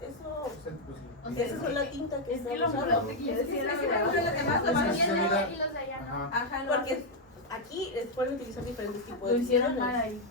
Esa es la tinta que está lo usando. morote que yo decía, Es que los demás lo van Sí, viendo. mira. Y los de allá no. Ajá. Ajá, no. Porque aquí pueden utilizar diferentes tipos Lo de hicieron tinciones. mal ahí.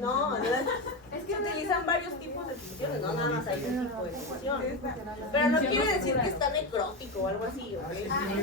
No, es que se utilizan varios tipos de tinciones, no nada más hay un tipo de tinción. Pero no quiere decir que está necrótico o algo así, ¿ok?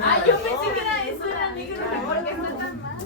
Ah, yo pensé que era eso, era negro. ¿Por qué está tan mal?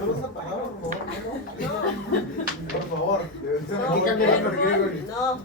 ¿Cómo esa palabra, por favor? Por favor. Aquí cambiaron por Gregory. No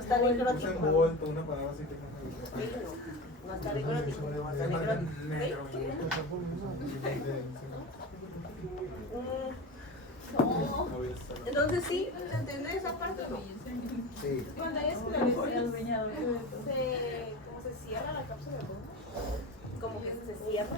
está Puse necrótico. envuelto una palabra así que Sí, no está necrótico, está necrótico. ¿Ok? No voy a estar. Entonces sí, ¿se entiende esa parte o no? Sí. Cuando hay esclerosis, ¿cómo se cierra la cápsula? Como que se cierra.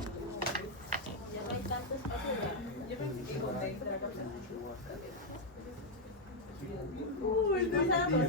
Ya no hay tanto espacio de yo pensé que con de la cápsula. Uy, No sé, pero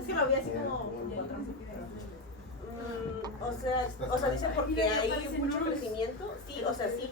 es que lo vi así como o sea, dice porque hay mucho crecimiento, sí, o sea, sí,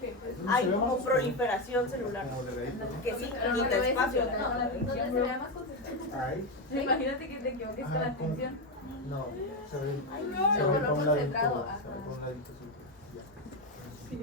hay como proliferación celular, Como de ladito, ¿no? que sí, Pero no quita te ves espacio. Donde se vea más concentrado. Ahí. Imagínate que te equivoques con la Ah, ¿cómo? atención. No, se ve. no, Se no, ve no por un ladito. concentrado, ajá. Se ve por un ladito. Sí.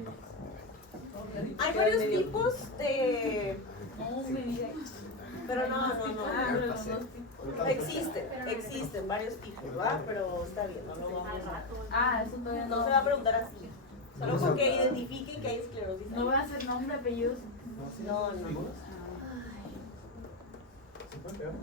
Ya. Hay varios tipos de... No me digas. Pero no. Existen varios tipos, ¿va? Pero está bien, no lo vamos a... Ah, eso todavía No no. se va a preguntar así, solo porque identifiquen que hay esclerosis. No voy a hacer nombre, apellidos. No. ¿Se puede pegar?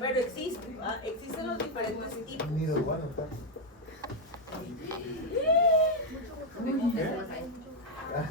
Pero existen, ¿va? Existen los diferentes tipos. Ni lo voy a notar.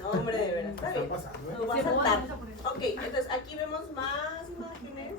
No, hombre, de verdad, está bien. pasando, Nos va a saltar. Ok, entonces aquí vemos más imágenes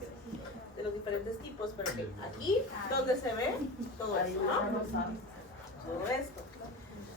de los diferentes tipos, pero ok, aquí donde se ve todo esto, ¿no? Todo esto.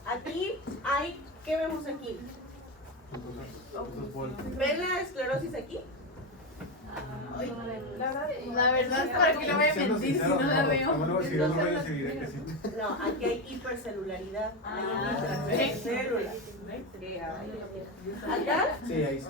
Aquí hay, ¿qué vemos aquí? ¿Ven la esclerosis aquí? La verdad es para que no voy a mentir si no la veo. No, si no, no voy a decir que sí. No, aquí hay hipercelularidad. Hay hipercélulas. ¿Acá? Sí, ahí sí.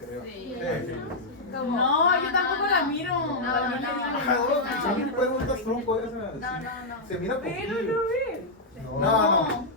Creo. No, yo tampoco la miro. Son preguntas truco esas. No. Se mira Pero poquillo. no ven. No.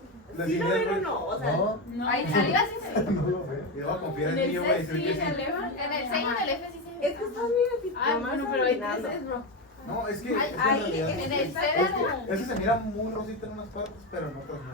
Sí lo ven o no, o sea, No. Ahí arriba sí se ve. No lo ve. Yo voy a confiar En en el mí, yo voy a C decir sí que se sí. eleva. En el 6 y en el F sí se es que está bien, Ah, bueno, pero hay tres, bro. No, es que. es que en ahí, realidad- En el C es que ese se mira muy rosita en unas partes, pero en otras no.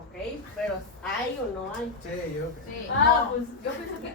ok, pero ¿hay o no hay? Sí, yo creo que sí. Sí. Ah, pues yo pienso que.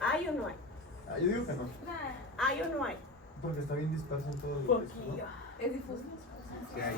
¿Hay o no hay? Ah, yo digo que no. ¿Hay o no hay? Porque está bien disperso en todo el Poquillo. Es difuso. Sí, hay.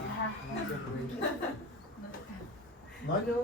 No hay. No.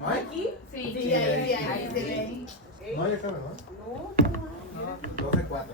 ¿No hay? ¿Aquí? Sí, Sí, ahí, ahí se ve. Ok. No hay acá, ¿verdad? No, 12-4.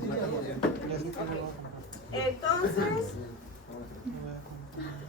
50%. entonces,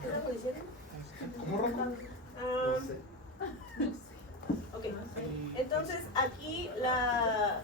¿qué estamos diciendo? ¿Cómo rojo? Ok, entonces aquí la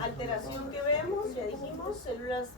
alteración que vemos, ya dijimos, células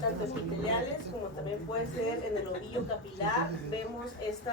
tanto epiteliales como también puede ser en el ovillo capilar, vemos este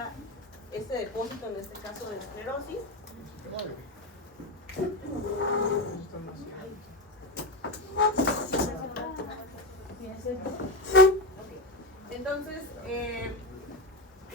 depósito, en este caso de esclerosis. Entonces,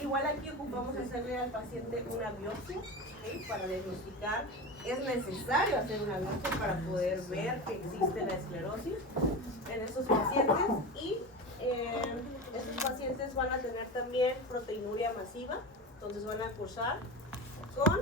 igual aquí ocupamos hacerle al paciente una biopsia, ¿sí? Para diagnosticar. Es necesario hacer una biopsia para poder ver que existe la esclerosis en estos pacientes y estos pacientes van a tener también proteinuria masiva, entonces van a cursar con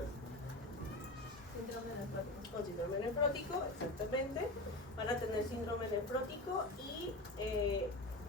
síndrome nefrótico, exactamente, van a tener síndrome nefrótico y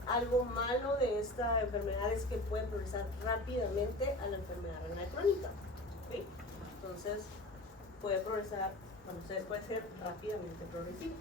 algo malo de esta enfermedad es que puede progresar rápidamente a la enfermedad renal crónica, ¿sí? Entonces puede progresar, bueno, puede ser rápidamente progresivo.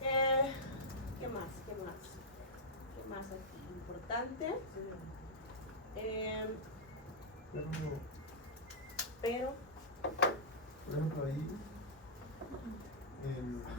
¿Qué más? ¿Qué más aquí? Importante. Pero Por ejemplo, ahí,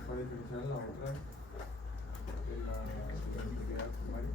para diferenciar la otra, de la actividad primaria,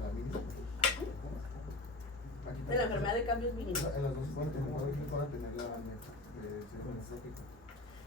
la mínima. de la enfermedad de cambios mínimos. En las dos van a tener la síndrome nefrótico.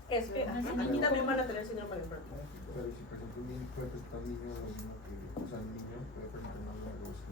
Es que aquí también van a tener síndrome nefrótico. Pero si, por ejemplo, un niño puede presentar un niño lo mismo que, o sea, un niño puede presentar una neurosis.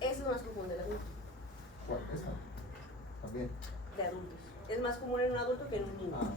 Eso es más común de adultos. ¿Cuál? Esta. También. De adultos. Es más común en un adulto que en un niño. Ah, ok.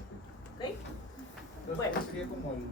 ¿Ok? Entonces, Bueno. ¿cuál sería como el.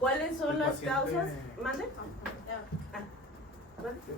¿Cuáles son El las paciente- causas? ¿Mande? ¿Mande?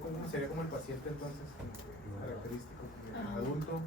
¿Cómo sería como el paciente entonces? Como que característico. Porque adulto.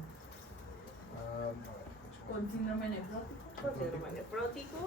Con síndrome nefrótico. Con síndrome nefrótico.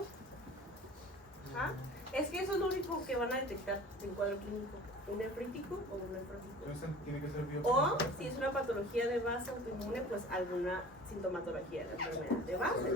Ajá. Es que eso es lo único que van a detectar en cuadro clínico, un nefrítico o un nefrótico. Entonces tiene que ser O biopsia. si es una patología de base autoinmune, pues alguna sintomatología de la enfermedad de base.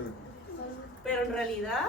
Pero en realidad,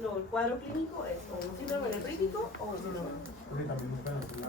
no, el cuadro clínico es o un síndrome nefrítico o un síndrome. Porque también buscan hacer la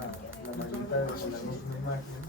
manita de ponernos una imagen.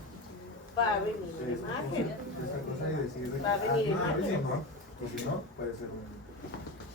Va a venir una imagen. Esta cosa y decir de que, Va a venir imagen. no, y si no, puede ser un...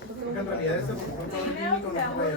Porque en realidad este cuadro clínico no puede.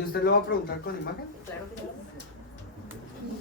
¿Y usted lo va a preguntar con imagen? Claro que sí.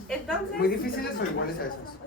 Entonces, ¿Muy difíciles o iguales a esos?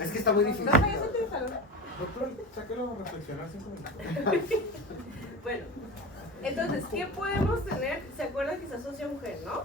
Es que está muy difícil. Rafa, ¿ya se te dejaron? Doctor, sáquelo a reflexionar 5 minutos. Bueno, entonces, ¿qué podemos tener? ¿Se acuerdan que se asocia a un gen, no?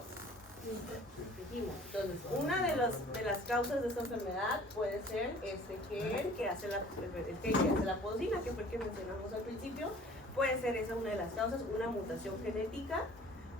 Dijimos. Entonces, una de las causas de esta enfermedad puede ser este gen que hace el gen que hace la podina, que fue el que mencionamos al principio. Puede ser esa una de las causas, una mutación genética.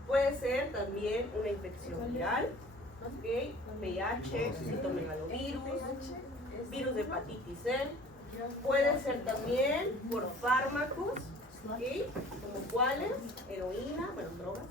Puede ser también una infección viral, ¿ok? VIH, citomegalovirus, virus de hepatitis C. Puede ser también por fármacos, ¿ok? Como cuáles, heroína, bueno, drogas,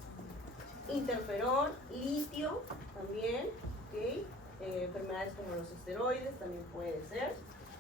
interferón, litio también, ¿ok? Enfermedades como los esteroides también puede ser.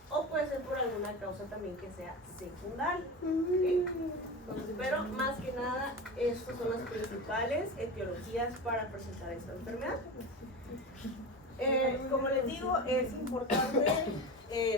O puede ser por alguna causa también que sea secundaria, ¿ok? Entonces, pero más que nada, estas son las principales etiologías para presentar esta enfermedad. Como les digo, es importante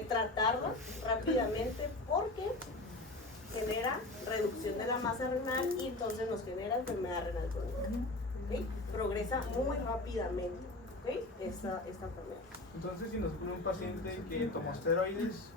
tratarla rápidamente porque genera reducción de la masa renal y entonces nos genera enfermedad renal crónica. ¿Okay? Progresa muy rápidamente, ¿okay? esta enfermedad. Entonces, si nos pone un paciente que tomó esteroides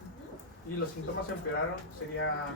y los síntomas empeoraron, sería...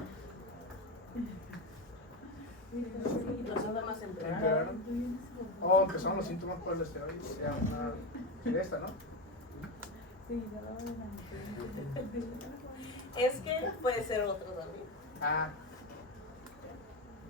Los síntomas empeoraron. ¿Empeoraron? O empezaron los síntomas por el esteroide, sería esta, ¿no? Es que puede ser otro también. Ah,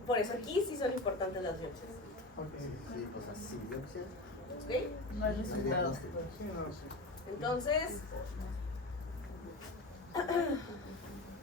Por eso aquí sí son importantes las biopsias. ok. Sí, pues así, biopsia. ¿Ok? No hay resultados. Sí, no lo sé. Entonces,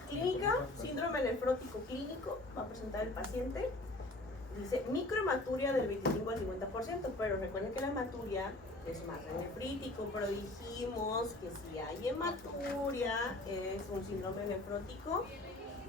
clínica, síndrome nefrótico clínico, va a presentar el paciente. Dice microhematuria del 25 al 50%, pero recuerden que la hematuria es más nefrítico, pero dijimos que si hay hematuria es un síndrome nefrótico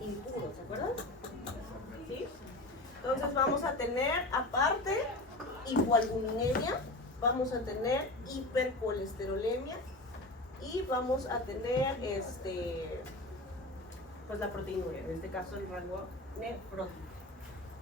impuro, ¿se acuerdan? ¿Sí? Entonces vamos a tener, aparte, hipoalbuminemia, vamos a tener hipercolesterolemia y vamos a tener pues la proteinuria, en este caso el rango nefrótico.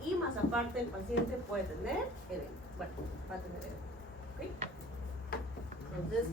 Y más aparte el paciente puede tener edema. Bueno, va a tener edema. ¿Ok? Entonces,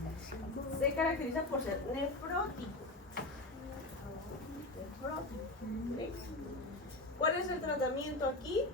se caracteriza por ser nefrótico. ¿Ok? ¿Cuál es el tratamiento aquí?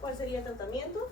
¿Cuál sería el tratamiento?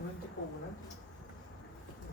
Un anticoagulante.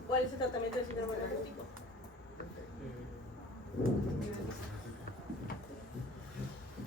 ¿Cuál es el tratamiento del síndrome nefrótico?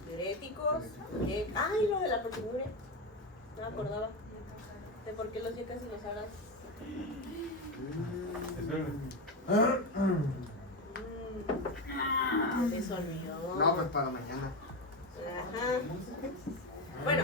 Diuréticos. Ay, lo de la proteinuria. No me acordaba. ¿De por qué los yecas y los aras? Me olvidó. No, pues para mañana. Ajá. Bueno,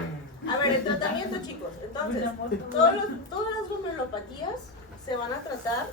a ver, el tratamiento, chicos. Entonces, todas las glomerulopatías se van a tratar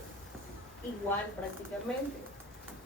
igual prácticamente.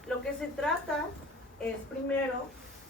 Lo que se trata es primero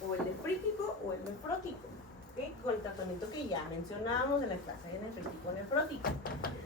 o el nefrítico o el nefrótico, ¿okay? Con el tratamiento que ya mencionamos de la clase de nefrítico nefrótico.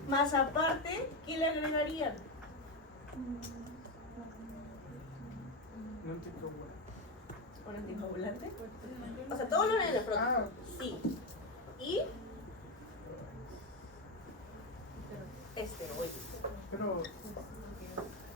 Más aparte, ¿qué le agregarían? Un anticoagulante. ¿Un anticoagulante? O sea, todo lo de nefrótico. Sí. Y esteroides. Pero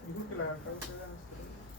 dijo que la causa era esteroides.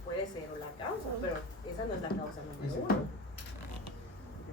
Puede ser la causa, pero esa no es la causa número uno.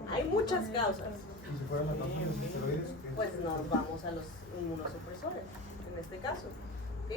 Hay muchas causas. Y si fueran las causa de los esteroides, ¿qué? Pues nos vamos a los inmunosupresores, en este caso. ¿Ok?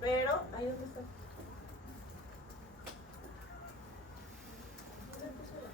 Pero, ¿ahí dónde está?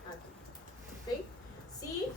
Aquí. ¿Ok? Sí,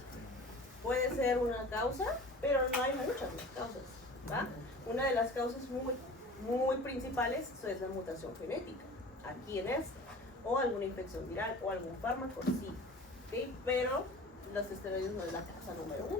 puede ser una causa, pero no hay muchas más causas. ¿Va? Una de las causas muy principales es la mutación genética. Aquí en esta. o alguna infección viral o algún fármaco, sí, ¿ok? Pero los esteroides no es la causa número 1,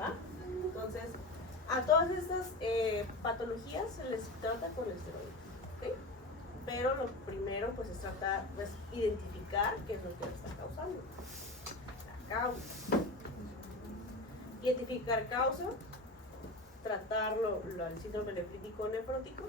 ¿va? Entonces, a todas estas patologías se les trata con esteroides, ¿ok? Pero lo primero pues es tratar, pues, identificar qué es lo que le está causando. La causa. Identificar causa, tratarlo, el síndrome nefrítico nefrótico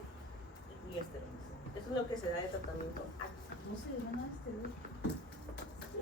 y esteroides. Eso es lo que se da de tratamiento aquí. ¿Cómo se llama esteroides?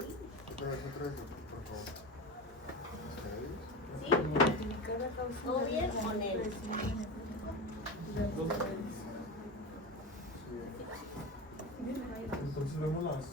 Sí. Pero es otra vez, por favor. ¿Esteroides? ¿Sí? Identificar la causa. ¿Todo bien o no? Entonces vemos las.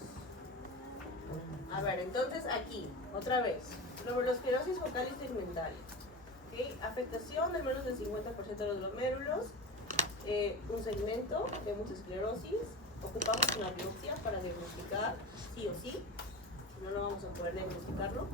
A ver, entonces aquí, otra vez, glomerulosclerosis focal y segmental. ¿Ok? Afectación del menos del 50% de los glomérulos, un segmento, vemos esclerosis, ocupamos una biopsia para diagnosticar sí o sí, si no, no vamos a poder diagnosticarlo.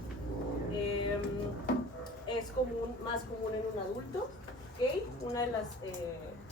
Es común, más común en un adulto. ¿Ok? Una de las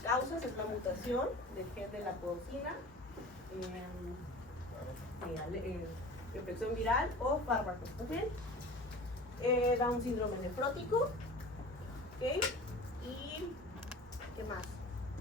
causas es la mutación del gen de la podocina. Infección viral o fármacos, ¿ok? Da un síndrome nefrótico, ¿ok? ¿Y qué más?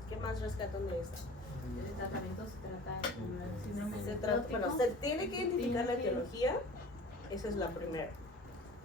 ¿Qué más rescatan de esto? El tratamiento se trata con el síndrome Se trata, nefrótico. bueno, se tiene que identificar la etiología, esa es la primera.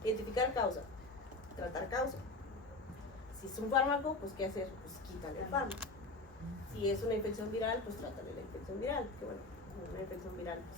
Identificar causa, tratar causa. Si es un fármaco, pues ¿qué hacer? Pues quítale el fármaco. Si es una infección viral, pues trátale la infección viral, que bueno, una infección viral, pues,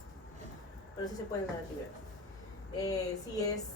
pero sí se pueden dar antibióticos. Si es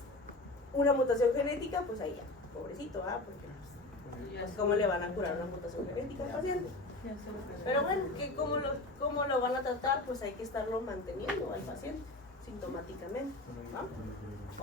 una mutación genética, pues ahí ya, pobrecito, ¿ah? Porque pues ¿cómo le van a curar una mutación genética al paciente? Pero bueno, ¿cómo lo van a tratar? Pues hay que estarlo manteniendo al paciente, sintomáticamente, ¿no?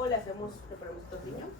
O le ponemos otro riñón.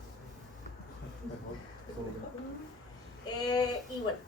Y bueno,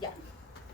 ya,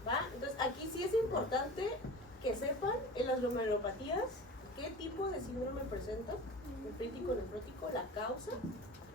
¿va? Entonces aquí sí es importante que sepan en las glomerulopatías qué tipo de síndrome presenta, nefrítico, nefrótico, la causa.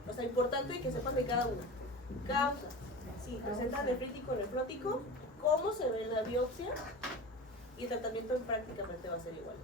O sea, importante que sepan de cada una. Causa, si presenta nefrítico, nefrótico, cómo se ve en la biopsia, y el tratamiento prácticamente va a ser igual.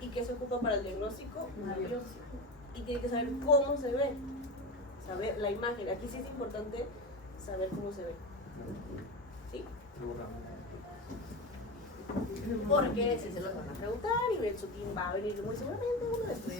¿Y qué se ocupa para el diagnóstico? Una biopsia. Y tiene que saber cómo se ve, saber la imagen. Aquí sí es importante saber cómo se ve. ¿Sí? Porque si se los van a preguntar y el sutín va a venir muy seguramente uno de estos.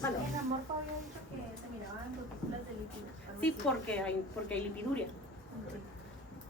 Bueno, En Amorfo había dicho que se miraban gotículas de lípidos. sí, porque hay lipiduria,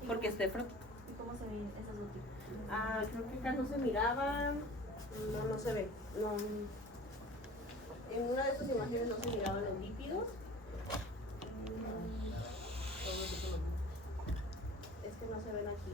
porque es nefrótico. ¿Y cómo se ven esas gotículas? Ah, creo que acá no se miraban, no se ve. No, en una de estas imágenes no se miraban los lípidos. Es que no se ven aquí.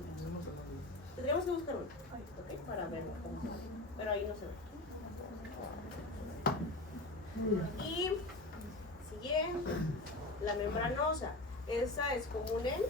Tendríamos que buscar uno, ¿ok? Para verlo cómo se ve. Pero ahí no se ve. Y siguiente, la membranosa. Esa es común en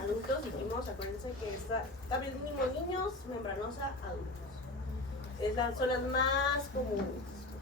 adultos, dijimos, acuérdense que está también mínimo niños, membranosa, adultos. Son las más comunes,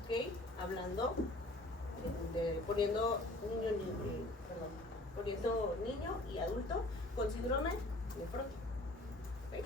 ¿ok? Hablando, poniendo niño y adulto con síndrome nefrótico. ¿Okay?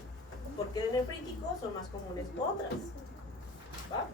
Porque de nefrítico son más comunes otras. ¿Va?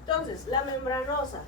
Entonces, la membranosa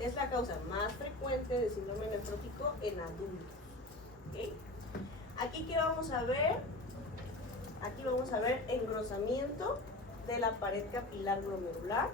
es la causa más frecuente de síndrome nefrótico en adultos. ¿Okay? Aquí, ¿qué vamos a ver? Aquí vamos a ver engrosamiento de la pared capilar glomerular,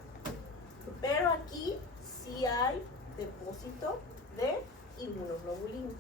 pero aquí sí hay depósito de inmunoglobulinas.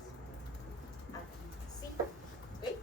Aquí sí. ¿Okay?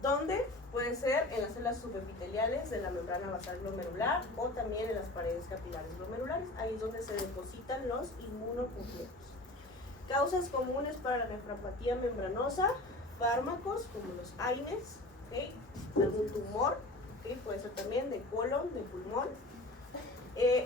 ¿Dónde? Puede ser en las células subepiteliales de la membrana basal glomerular o también en las paredes capilares glomerulares. Ahí es donde se depositan los inmunocomplejos. Causas comunes para la nefropatía membranosa: fármacos como los AINES, ¿okay? Algún tumor, ¿okay? Puede ser también de colon, de pulmón,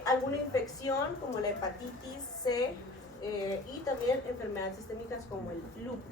alguna infección como la hepatitis C, y también enfermedades sistémicas como el lupus.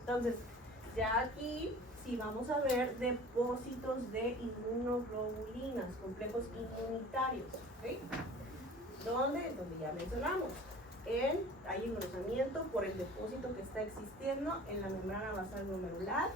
Entonces, ya aquí sí vamos a ver depósitos de inmunoglobulinas, complejos inmunitarios, ¿okay? Donde ya mencionamos, ¿ok? hay engrosamiento por el depósito que está existiendo en la membrana basal glomerular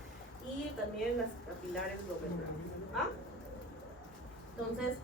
y también en las capilares glomerulares. ¿Ah? Entonces,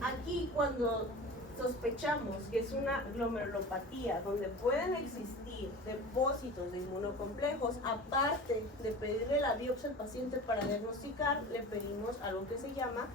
aquí cuando sospechamos que es una glomerulopatía donde pueden existir depósitos de inmunocomplejos, aparte de pedirle la biopsia al paciente para diagnosticar, le pedimos algo que se llama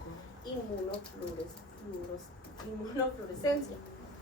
inmunofluorescencia.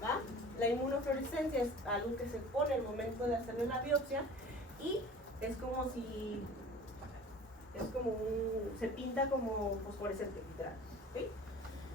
¿Va? La inmunofluorescencia es algo que se pone al momento de hacerle la biopsia y es como se pinta como fosforescente, literal. ¿Sí?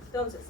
Entonces,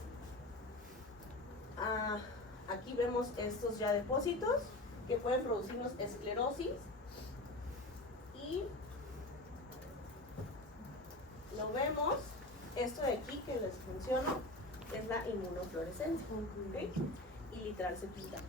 aquí vemos estos ya depósitos que pueden producirnos esclerosis y lo vemos, esto de aquí que les menciono es la inmunofluorescencia. ¿Okay? Y literal se pintan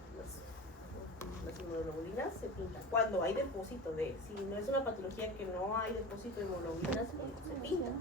las inmunoglobulinas, se pintan cuando hay depósito de, si no es una patología que no hay depósito de inmunoglobulinas, se pintan.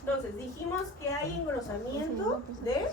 Entonces dijimos que hay engrosamiento de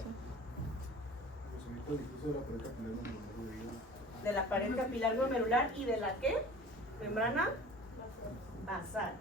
la pared capilar glomerular y de la ¿qué? Membrana basal.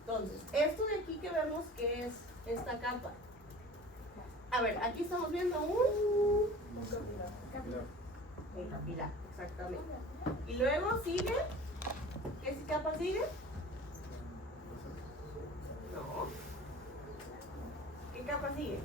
Entonces, esto de aquí que vemos que es esta capa. A ver, aquí estamos viendo un capilar, exactamente. Y luego sigue, ¿qué capa sigue? No. ¿Qué capa sigue?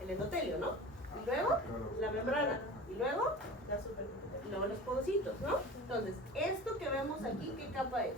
El endotelio, ¿no? Y luego la membrana. Y luego la superficial. Y luego los pocitos, ¿no? Entonces, esto que vemos aquí, ¿qué capa es?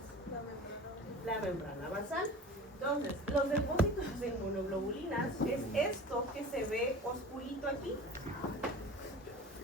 La membrana basal. Entonces, los depósitos de inmunoglobulinas es esto que se ve oscurito aquí.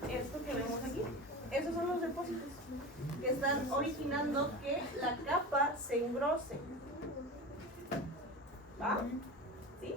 Esto que vemos aquí. Esos son los depósitos que están originando que la capa se engrose. ¿Va? ¿Sí?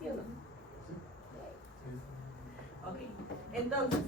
¿Sí o no? Ok. Entonces,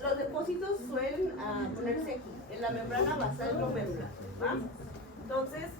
los depósitos suelen ponerse aquí, en la membrana basal glomerular. ¿Va? Entonces,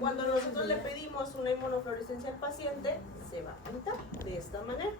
cuando nosotros le pedimos una inmunofluorescencia al paciente, se va a pintar de esta manera,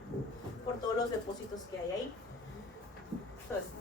por todos los depósitos que hay ahí. Entonces,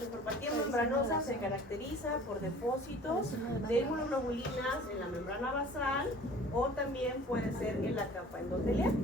la neuropatía membranosa se caracteriza por depósitos de inmunoglobulinas en la membrana basal o también puede ser en la capa endotelial.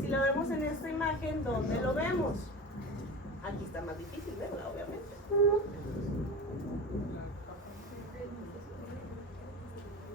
Si lo vemos en esta imagen, ¿dónde lo vemos? Aquí está más difícil verla, obviamente.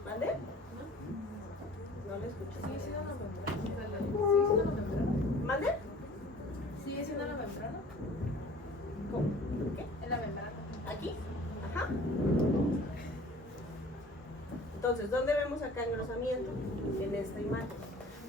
¿Vale? No le escucho. ¿Sigue siendo la membrana? ¿Mande? ¿Sigue siendo la membrana? ¿Cómo? ¿Qué? En la membrana. ¿Aquí? Ajá. Entonces, ¿dónde vemos acá engrosamiento? En esta imagen.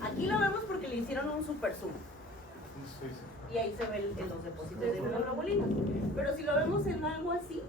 Aquí lo vemos porque le hicieron un super zoom. Y ahí se ven los depósitos de inmunoglobulina. Pero si lo vemos en algo así,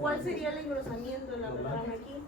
¿cuál sería el engrosamiento en la membrana aquí?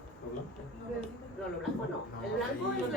No, lo blanco no. El blanco es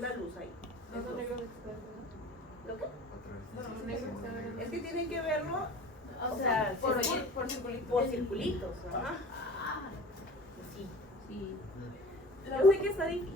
la luz ahí. ¿Lo qué? Es que tienen que verlo, o sea, por circulitos. Por circulitos, ajá. Sí. Sí. Yo sé que está difícil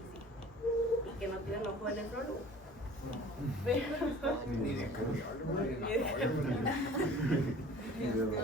y que no tienen ojo de nefrólogo.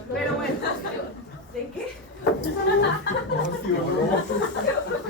Pero bueno, ¿de qué?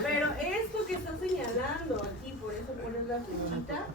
Pero esto que están señalando aquí, por eso pones la flechita,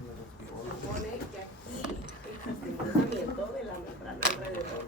supone que aquí existe engrosamiento de la membrana alrededor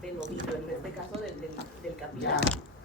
del ovillo, en este caso del capilar.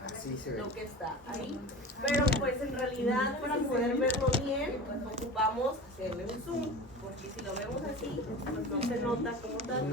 Así se ve. Lo que está ahí. Pero pues en realidad para poder verlo bien, pues ocupamos hacerle un zoom, porque si lo vemos así, pues no se nota como tal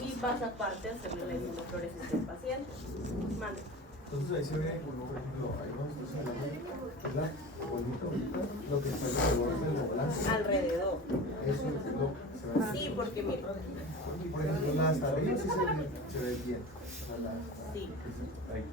y pasa aparte hacerle la inmunofluorescencia al paciente. Mande. Entonces ahí se ve, por ejemplo, ahí no se ve, ¿verdad? Bonito, lo que está alrededor de lo blanco. Alrededor. Eso es lo que se ve. Sí, porque mira. Por ejemplo, la hasta arriba sí se ve bien. Sí. Ahí.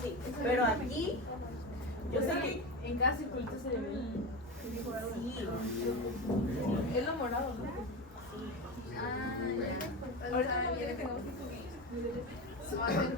Sí. Pero aquí, yo sé que En cada circulito se le ve el. sí. Es lo morado, ¿no? Ahorita no quiere que no.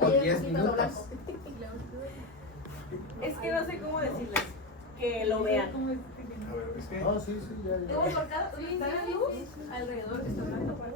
O 10 minutos. Es que no sé cómo decirles que lo vean. A ver, es que. No, sí, sí, ya. Luego por cada luz alrededor está blanco por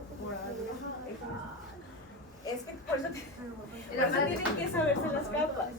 Es que por eso tienen que saberse las capas.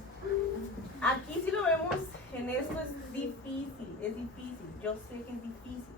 Aquí si lo vemos en esto es difícil, yo sé que es difícil.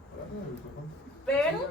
Pero,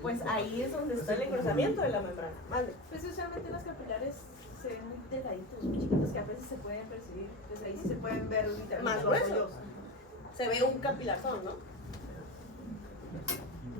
pues ahí es donde está el engrosamiento de la membrana. Mande. Pues usualmente los capilares se ven muy delgaditos, muy chiquitos, que a veces se pueden percibir. Desde ahí sí se pueden ver literalmente Más los grueso. hoyos. Se ve un capilarzón, ¿no? Un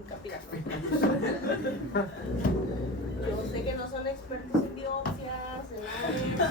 capilarzón. Yo sé que no son expertos en biopsias, en nada de eso,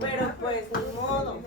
pero pues ni modo.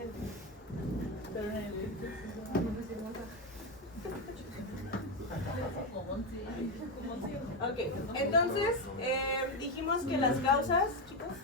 Ok, entonces dijimos que las causas, chicos,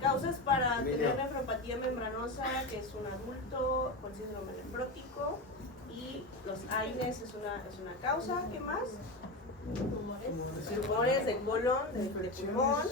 causas para tener nefropatía membranosa, que es un adulto con síndrome nefrótico, y los AINES es una causa. ¿Qué más? Tumores de colon, de pulmón.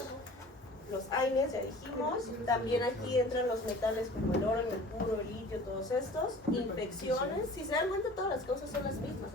Los AINES, ya dijimos. También aquí entran los metales como el oro, el mercurio, el litio, todos estos. Infecciones. Si se dan cuenta, todas las causas son las mismas.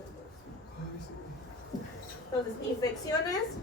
Entonces, infecciones,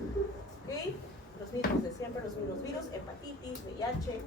¿okay? Los mismos de siempre, los mismos virus, hepatitis, VIH,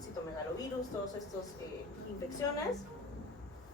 citomegalovirus, todos estos infecciones,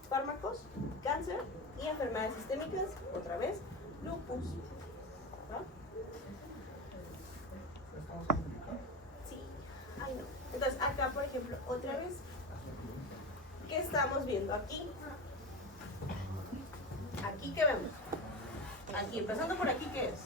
fármacos, cáncer y enfermedades sistémicas, otra vez, lupus. ¿No? Sí, ay no. Entonces, acá, por ejemplo, otra vez, ¿qué estamos viendo aquí? Aquí, ¿qué vemos? Aquí, empezando por aquí, ¿qué es?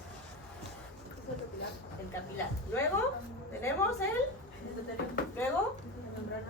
El capilar. Luego tenemos el luego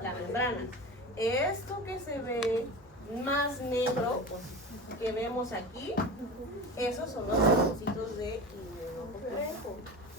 la membrana. Esto que se ve más negro que vemos aquí, esos son los depósitos de inmunocomplejo,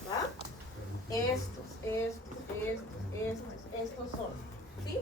¿va? Estos son, ¿sí?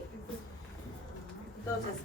Entonces,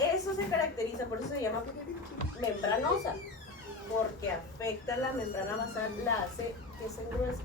eso se caracteriza, por eso se llama membranosa, porque afecta la membrana basal, la hace que se engruese,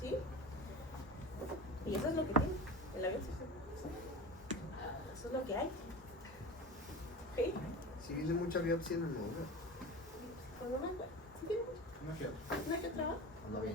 ¿sí? Y eso es lo que tiene en la biopsia. Eso es lo que hay. ¿Ok? Si viene mucha biopsia en el módulo. Pues no me acuerdo. ¿Sí tiene mucho? ¿No hay que trabajar? Anda bien.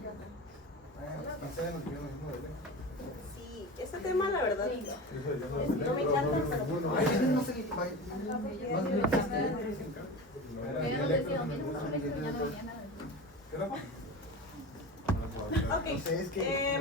Sí, este tema la verdad no me encanta, pero Ay, no sé qué. Pero decía, ¿dónde no se me ya no había nada? ok. No sé, es que.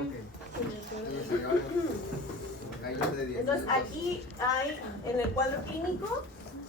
Entonces aquí hay en el cuadro clínico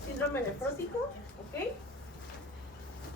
síndrome nefrótico, ¿ok?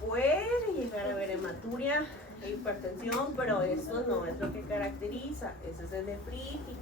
Puede llegar a haber hematuria e hipertensión, pero eso no es lo que caracteriza, ese es el nefrítico.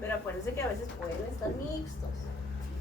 Pero acuérdense que a veces pueden estar mixtos.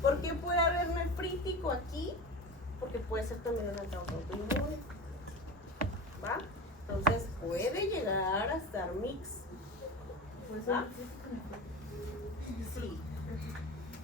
¿Por qué puede haber nefrítico aquí? Porque puede ser también un altavoz autoinmune, ¿va? Entonces puede llegar a estar mix, ¿va? Sí,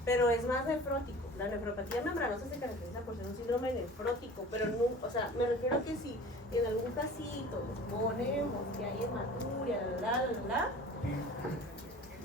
pero es más nefrótico. La nefropatía membranosa se caracteriza por ser un síndrome nefrótico, pero no, o sea, me refiero a que si en algún casito ponemos que hay hematuria,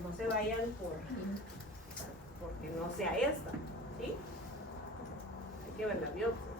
no se vayan porque no sea esta, ¿sí? Hay que ver la biopsia.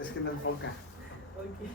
Es que no enfoca. Okay.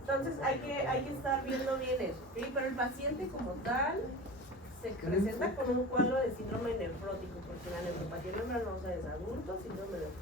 Entonces hay que estar viendo bien eso, ¿sí? Pero el paciente como tal se presenta con un cuadro de síndrome nefrótico, porque la nefropatía membranosa es adulto, síndrome nefrótico,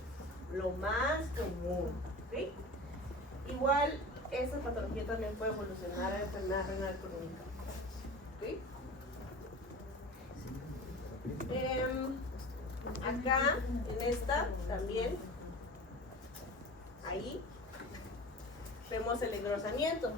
lo más común, ¿sí? Igual esa patología también puede evolucionar a enfermedad renal crónica, ¿sí? Acá, en esta, también, ahí, vemos el engrosamiento.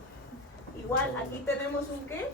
Igual, aquí tenemos un ¿qué?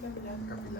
Un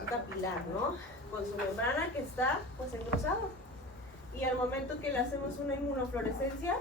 capilar, ¿no? Con su membrana que está, pues, engrosado. Y al momento que le hacemos una inmunofluorescencia,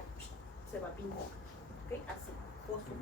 se va a pintar, ¿ok? Así, fosfo.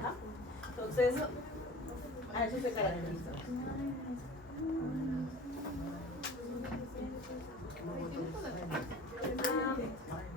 ¿Ah? Entonces, a eso se caracteriza.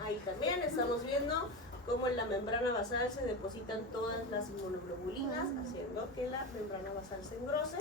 Ahí también estamos viendo cómo en la membrana basal se depositan todas las inmunoglobulinas, haciendo que la membrana basal se engrose.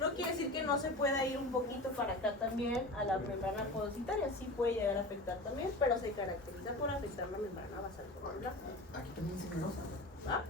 No quiere decir que no se pueda ir un poquito para acá también a la membrana podocitaria, sí puede llegar a afectar también, pero se caracteriza por afectar la membrana basal glomerular. Aquí también se engrosa. ¿Va?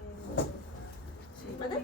¿Mande?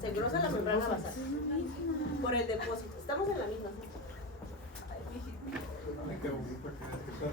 Se engrosa la membrana basal por el depósito. Estamos en la misma. Me quedo bien porque estás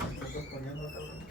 poniendo, cabrón.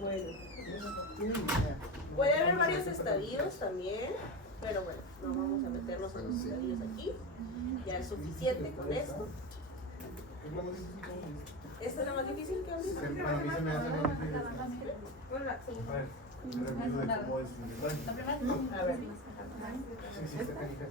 Bueno. Puede haber varios estadios también, pero bueno, no vamos a meternos en los estadios aquí. Ya es suficiente con esto. Es lo más difícil. ¿Esta es la más difícil que han visto? Para mí se me hace más difícil. A ver, review de cómo es mi baño. A ver. Sí, está canija.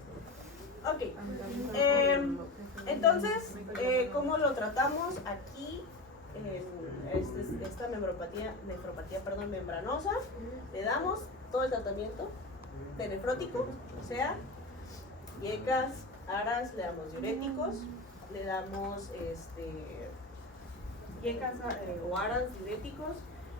Ok. Entonces, ¿cómo lo tratamos aquí? Esta nefropatía membranosa, le damos todo el tratamiento de nefrótico, o sea, IECAS, ARAS, le damos diuréticos, le damos IECAS o ARAS diuréticos,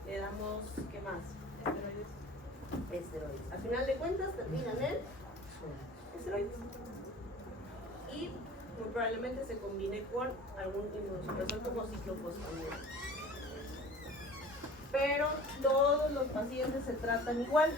le damos, ¿qué más? Esteroides. Al final de cuentas terminan en esteroides. Y muy probablemente se combine con algún inmunosupresor como ciclofosfamida. Pero todos los pacientes se tratan igual.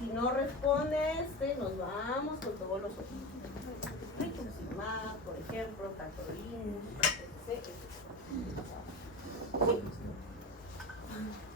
Si no responde nos vamos con todos los otros. Rituximab, por ejemplo, tacrolimus, etc. Sí.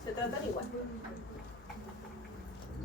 Se tratan igual.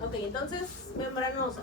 Ok, entonces, membranosa.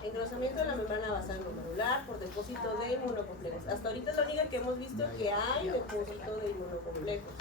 Engrosamiento de la membrana basal glomerular por depósito de inmunocomplejos. Hasta ahorita es la única que hemos visto que hay depósito de inmunocomplejos.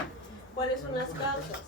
¿Cuáles son las causas?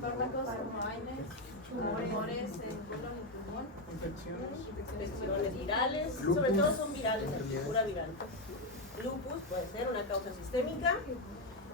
Fármacos como AINES, tumores en colon y pulmón, Infecciones virales, sobre todo son virales, la figura viral. Lupus puede ser una causa sistémica.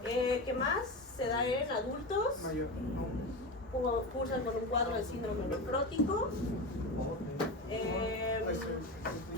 ¿Qué más? Se da en adultos. Cursan con un cuadro de síndrome nefrótico.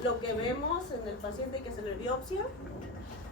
Lo que vemos en el paciente que se le biopsia,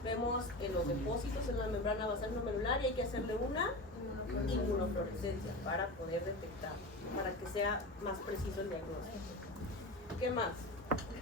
vemos los depósitos en la membrana basal glomerular y hay que hacerle una inmunofluorescencia para poder detectar, para que sea más preciso el diagnóstico. ¿Qué más?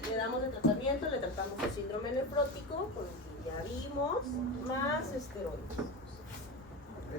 Le damos de tratamiento, le tratamos el síndrome nefrótico, con el que ya vimos, más esteroides.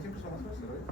¿Siempre son más esteroides?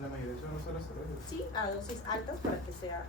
La mayoría son los esteroides. Sí, a dosis altas para que sea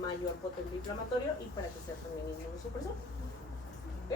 mayor potencial inflamatorio y para que sea también inmunosupresor. ¿Ok?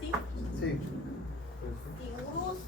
¿Sí? Sí. ¿Seguros?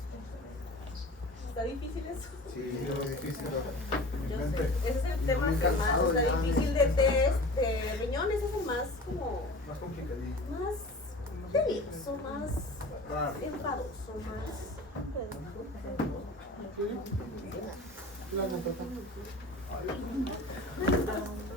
¿Está difícil eso? Sí, lo difícil. Yo sé. Ese es el tema que más está difícil de test de riñones, es el más como... Más complicadito. Más tedioso, más enfadoso, más...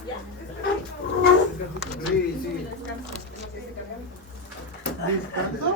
¿Ya? Sí, sí. ¿Descanso?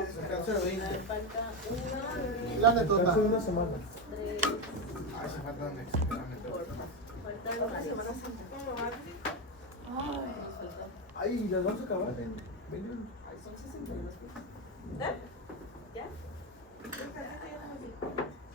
Descanso de 20. Falta una, La netosa. Una semana. tres, Ay, se faltan extremadamente. faltan una semana Ay, las vamos a acabar en 20 Son 62. ¿Ya? ¿Ya?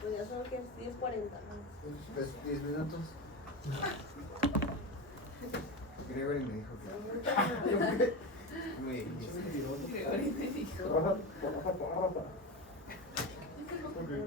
Pues ya son que 10:40. Pues 10 minutos. Gregory me dijo que. Muy bien.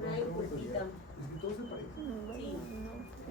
Una impulsita. Es que todos se parecen. Sí,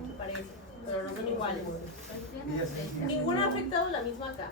se parece, pero no son iguales. Y así. Ninguna ha afectado la misma acá.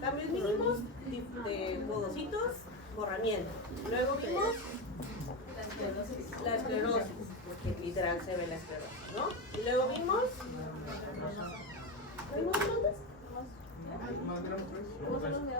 Cambios mínimos de podocitos, borramiento. Luego vimos la esclerosis, porque literal se ve la esclerosis, ¿no? Y luego vimos... ¿Vimos dónde?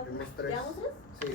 Vimos 3. ¿Llevamos 3? Sí.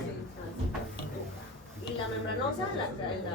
Y la membranosa, la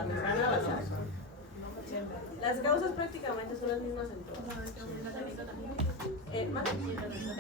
membrana basal. Las causas prácticamente son las mismas en todos. ¿Más? El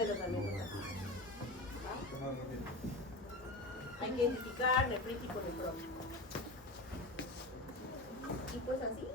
tratamiento. Hay que identificar nefrítico, nefrótico. Y pues así.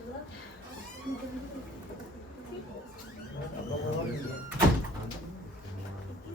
¿Verdad?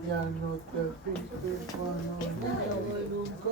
Sí. Ya no te fijes, mano.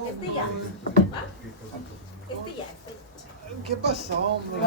Este ya. ¿Va? Este ya. ¿Qué pasó, hombre?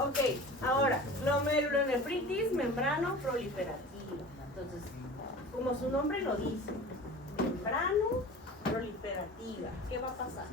Ok, ahora, glomerulonefritis membrano proliferativa. Entonces, como su nombre lo dice, membrano proliferativa. ¿Qué va a pasar?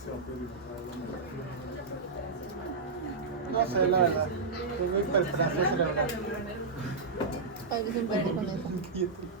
Se va a proliferar la membrana. No sé, la verdad. Tengo hiperplasia cerebral.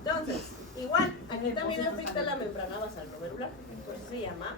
Entonces, igual, aquí también afecta la membrana basal glomerular. Por eso se llama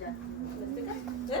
en este caso, ¿sí?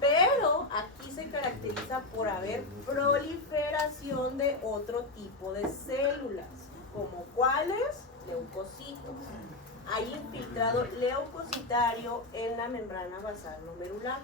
Pero aquí se caracteriza por haber proliferación de otro tipo de células, como cuáles, leucocitos. Hay infiltrado leucocitario en la membrana basal glomerular.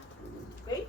¿Ok?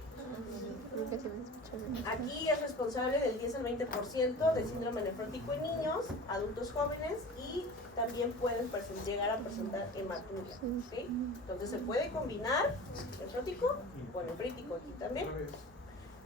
Aquí es responsable del 10 al 20% de síndrome nefrótico en niños, adultos jóvenes y también pueden llegar a presentar hematuria. ¿Okay? Entonces se puede combinar nefrótico con nefrítico aquí también.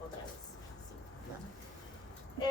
Otra vez. Sí.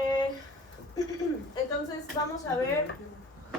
Entonces vamos a ver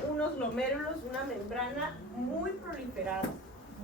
unos glomérulos, una membrana muy proliferada,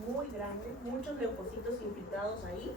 muy grande, muchos leucocitos infiltrados ahí.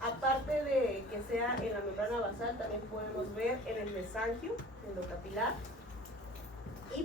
Aparte de que sea en la membrana basal, también podemos ver en el mesangio endocapilar y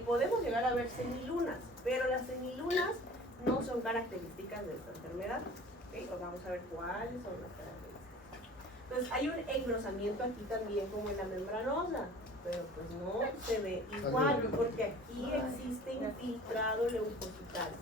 podemos llegar a ver semilunas, pero las semilunas no son características de esta enfermedad. ¿Okay? Pues vamos a ver cuáles son las características. Entonces hay un engrosamiento aquí también como en la membranosa, pero pues no se ve igual porque aquí existe infiltrado leucocitario.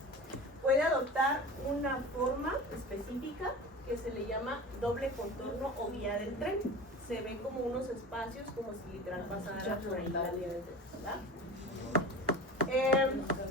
Puede adoptar una forma específica que se le llama doble contorno o vía del tren. Se ven como unos espacios como si literal pasara por ahí la vía del tren, ¿verdad?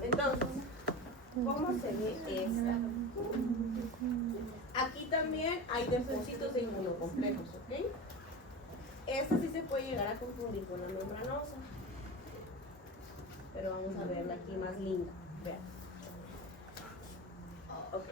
Entonces, ¿cómo se ve esta? Aquí también hay depósitos de inmunocomplejos, ¿ok? Esta sí se puede llegar a confundir con la membranosa, pero vamos a verla aquí más linda. Vean. Ok.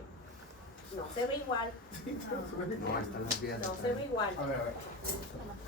No se ve igual. No, están las vías. No se ve igual. A ver.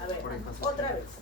A ver, otra vez.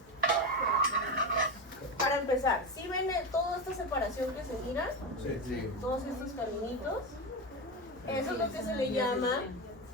Para empezar, ¿sí ven toda esta separación que se mira? Sí. Todos estos caminitos. Eso es lo que se le llama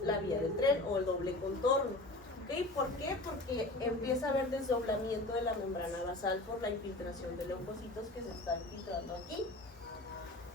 la vía del tren o el doble contorno. ¿Okay? ¿Por qué? Porque empieza a haber desdoblamiento de la membrana basal por la infiltración de leucocitos que se están filtrando aquí.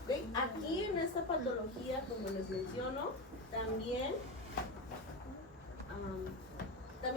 ¿Okay? Aquí en esta patología, como les menciono, también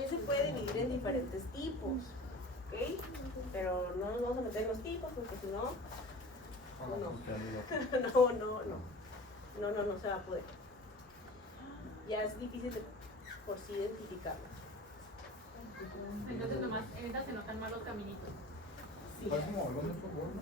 se puede dividir en diferentes tipos. ¿Okay? Pero no nos vamos a meter en los tipos porque si no, no se va a poder. Ya es difícil de por sí identificarla. Entonces nomás en esta se notan más los caminitos. Sí. Parece como balón de fútbol, ¿no?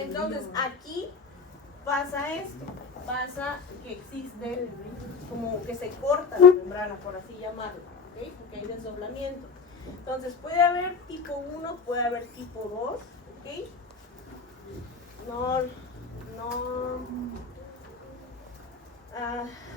Entonces aquí pasa esto, pasa que existe como que se corta la membrana, por así llamarlo, ¿okay? Porque hay desdoblamiento. Entonces puede haber tipo 1, puede haber tipo 2, ¿ok?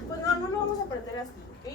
Pues no lo vamos a aprender así, ¿ok?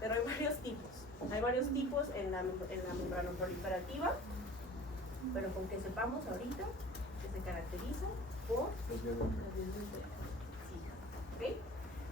Pero hay varios tipos. Hay varios tipos en la membrana proliferativa, pero con que sepamos ahorita que se caracteriza por las vías del tren. Sí. ¿Ok?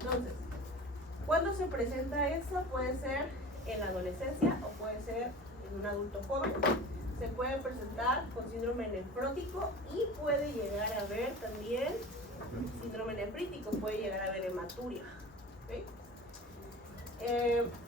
Entonces, ¿cuándo se presenta esto? Puede ser en la adolescencia o puede ser en un adulto joven. Se puede presentar con síndrome nefrótico y puede llegar a haber también síndrome nefrítico, puede llegar a haber hematuria. ¿Okay?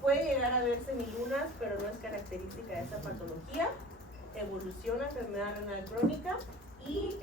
Puede llegar a haber semilunas, pero no es característica de esta patología. Evoluciona a enfermedad renal crónica y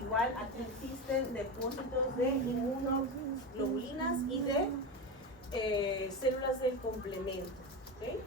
igual aquí existen depósitos de inmunoglobulinas y de células del complemento. ¿Okay?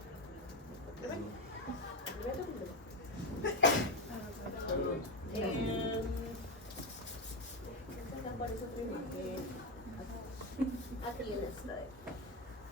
Aquí en esta.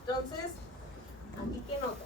Entonces, aquí qué nota.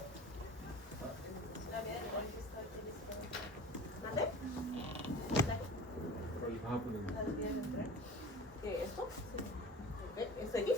La vía del tren está ¿mande? Ah, pues ¿La vía del tren? ¿Qué esto? ¿Esto de aquí?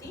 Sí.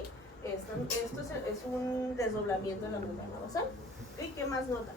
un desdoblamiento de la membrana basal. ¿Ok? ¿Qué más notan?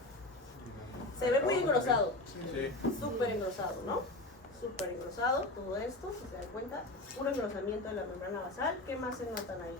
Se ve muy engrosado. Sí. Súper engrosado, ¿no? Súper engrosado, todo esto, si se dan cuenta, puro engrosamiento de la membrana basal. ¿Qué más se notan ahí?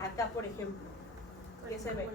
Acá, por ejemplo, ¿qué se ve?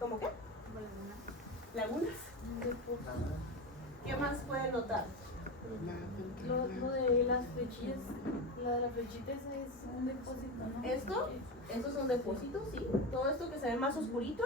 ¿Cómo qué? Lagunas. ¿Qué más pueden notar? Lo de las flechillas, la de las flechitas es un depósito, ¿no? Estos son depósitos, sí. Todo esto que se ve más oscurito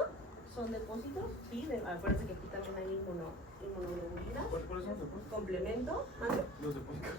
son depósitos, sí. Acuérdense que aquí también hay inmunoglobulinas. ¿Cuáles son los depósitos? Complemento. ¿Mande? Los depósitos.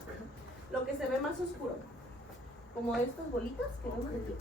Lo que se ve más oscuro, como estas bolitas que vemos aquí,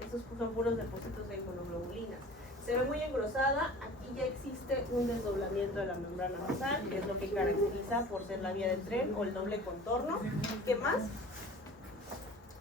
estos son puros depósitos de inmunoglobulinas. Se ve muy engrosada, aquí ya existe un desdoblamiento de la membrana basal, que es lo que caracteriza por ser la vía del tren o el doble contorno. ¿Qué más?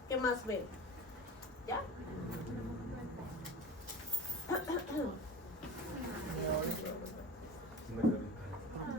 ¿Qué más ven? ¿Ya?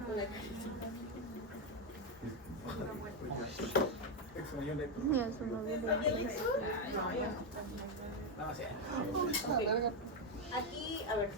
Una carita. Extraño el eco. No, sí. Ok. Aquí, a ver.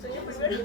¿Sueño primero?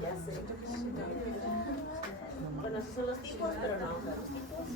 Ya sé. Bueno, esos son los tipos, pero no vamos a ver los tipos.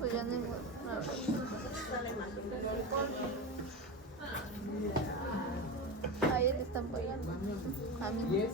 Pues ya no igual. Sale más de alcohol. Ahí te están pagando. A mí.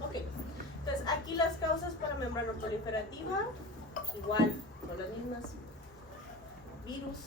Ok, entonces aquí las causas para membrana proliferativa, igual, son las mismas. Virus,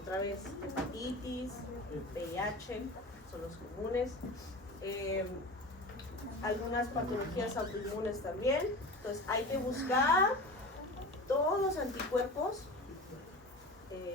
otra vez, hepatitis, VIH, son los comunes. Algunas patologías autoinmunes también. Entonces hay que buscar todos los anticuerpos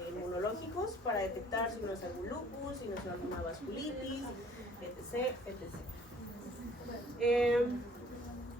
inmunológicos para detectar si no es algún lupus, si no es alguna vasculitis, etc.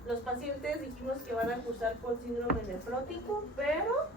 Los pacientes dijimos que van a cursar con síndrome nefrótico, pero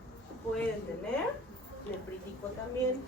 pueden tener nefrítico también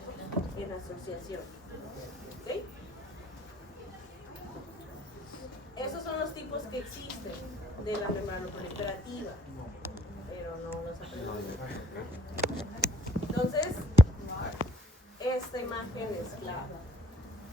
en asociación. ¿Okay? Esos son los tipos que existen de la membrana proliferativa, pero no los aprendemos. Entonces, esta imagen es clave.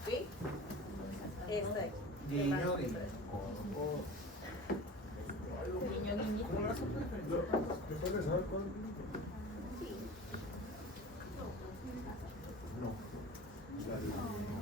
¿Sí? Esta de aquí. Guiño, Membrana ¿Me puedes saber cuál?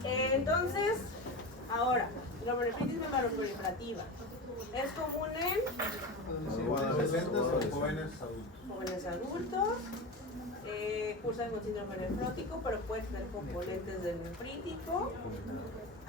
Entonces, ahora, la nefritis membranoproliferativa es común en ¿Adolescentes o jóvenes adultos? jóvenes adultos, cursan con síndrome nefrótico, pero puede tener componentes del nefrítico.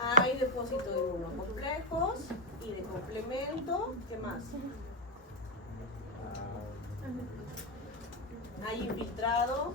Hay depósitos de inmunocomplejos y de complemento. ¿Qué más? Hay infiltrado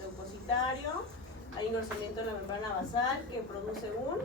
leucocitario, hay engrosamiento de la membrana basal que produce un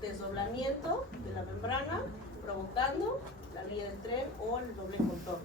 desdoblamiento de la membrana, provocando la vía del tren o el doble contorno.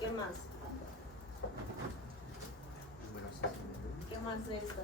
¿Qué más? ¿Qué más de esta?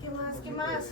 ¿Qué más? ¿Qué más?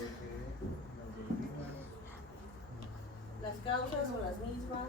Las causas son las mismas.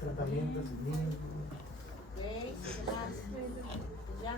Tratamientos mismos. Ok, ¿qué más? Pues ya.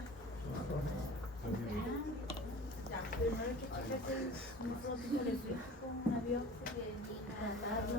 Ya. Primero hay que checar que es nefrótico, nefrítico, una biopsia, tratarlo.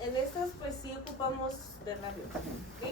En estas pues sí ocupamos ver la biopsia, ¿ok?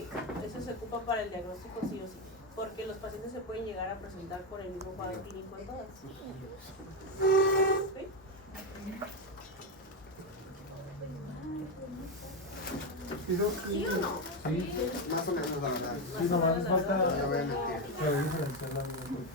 Eso se ocupa para el diagnóstico sí o sí, porque los pacientes se pueden llegar a presentar con el mismo cuadro clínico en todas. ¿Ok? ¿Sí o no? Sí, Más o menos, la verdad. sí, nomás les falta Ya voy a mentir. que diferenciarla bien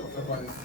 porque aparece.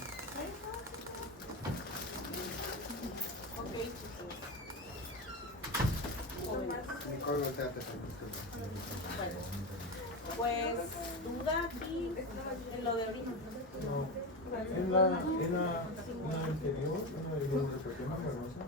Ok, chicos. Nicole, volteate. Bueno, pues duda aquí en lo de ahorita. No. En la anterior, en la inmunodepresión nerviosa,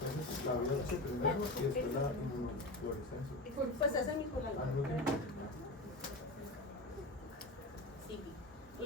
esa es la biopsia primero y después la inmunofluorescencia. Pues es el mismo Al mismo tiempo.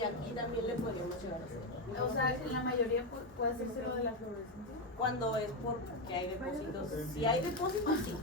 aquí también le podríamos llegar a hacer. O sea, en la mayoría puede hacerse lo de la fluorescencia. Cuando es porque hay depósitos. Si hay depósitos, sí.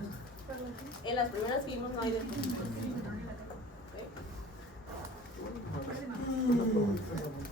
En las primeras que vimos no hay depósitos.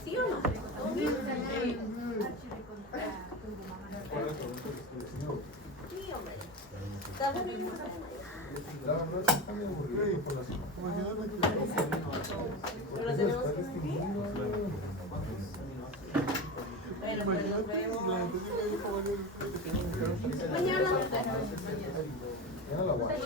¿Sí o no? ¿Todo bien? Sí, hombre. ¿Estás bien? La verdad está muy aburrido la información. Pero tenemos que ver qué. Bueno, pues nos vemos. Mañana. Ya la guay.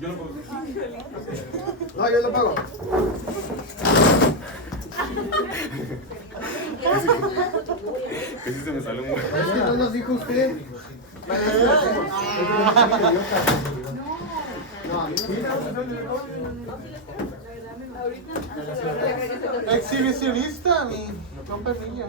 Yo no puedo. No, yo lo pago. Que sí se me sale un huevo. Es que no nos dijo usted. No, a mí Exhibicionista, mi compa Niño.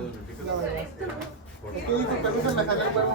Es que dice que a mí se me sale el huevo.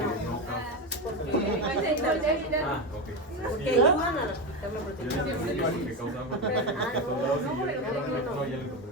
Ah, ok. Porque ayudan a quitarme Yo protección. le dije que causaba protección. Que soldados y yo no, ya lo encontré.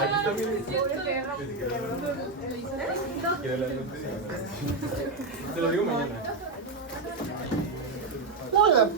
Aquí también. ¿Quiere la noche? Te lo digo mañana. Hola.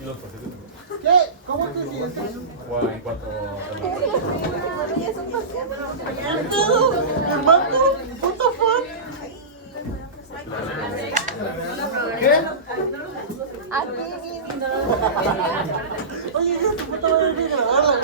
Y los pacientes. ¿Qué? ¿Cómo te sientes? En cuanto Hermano, what the fuck? ¿Qué? Oye, tu puta madre, grabarla,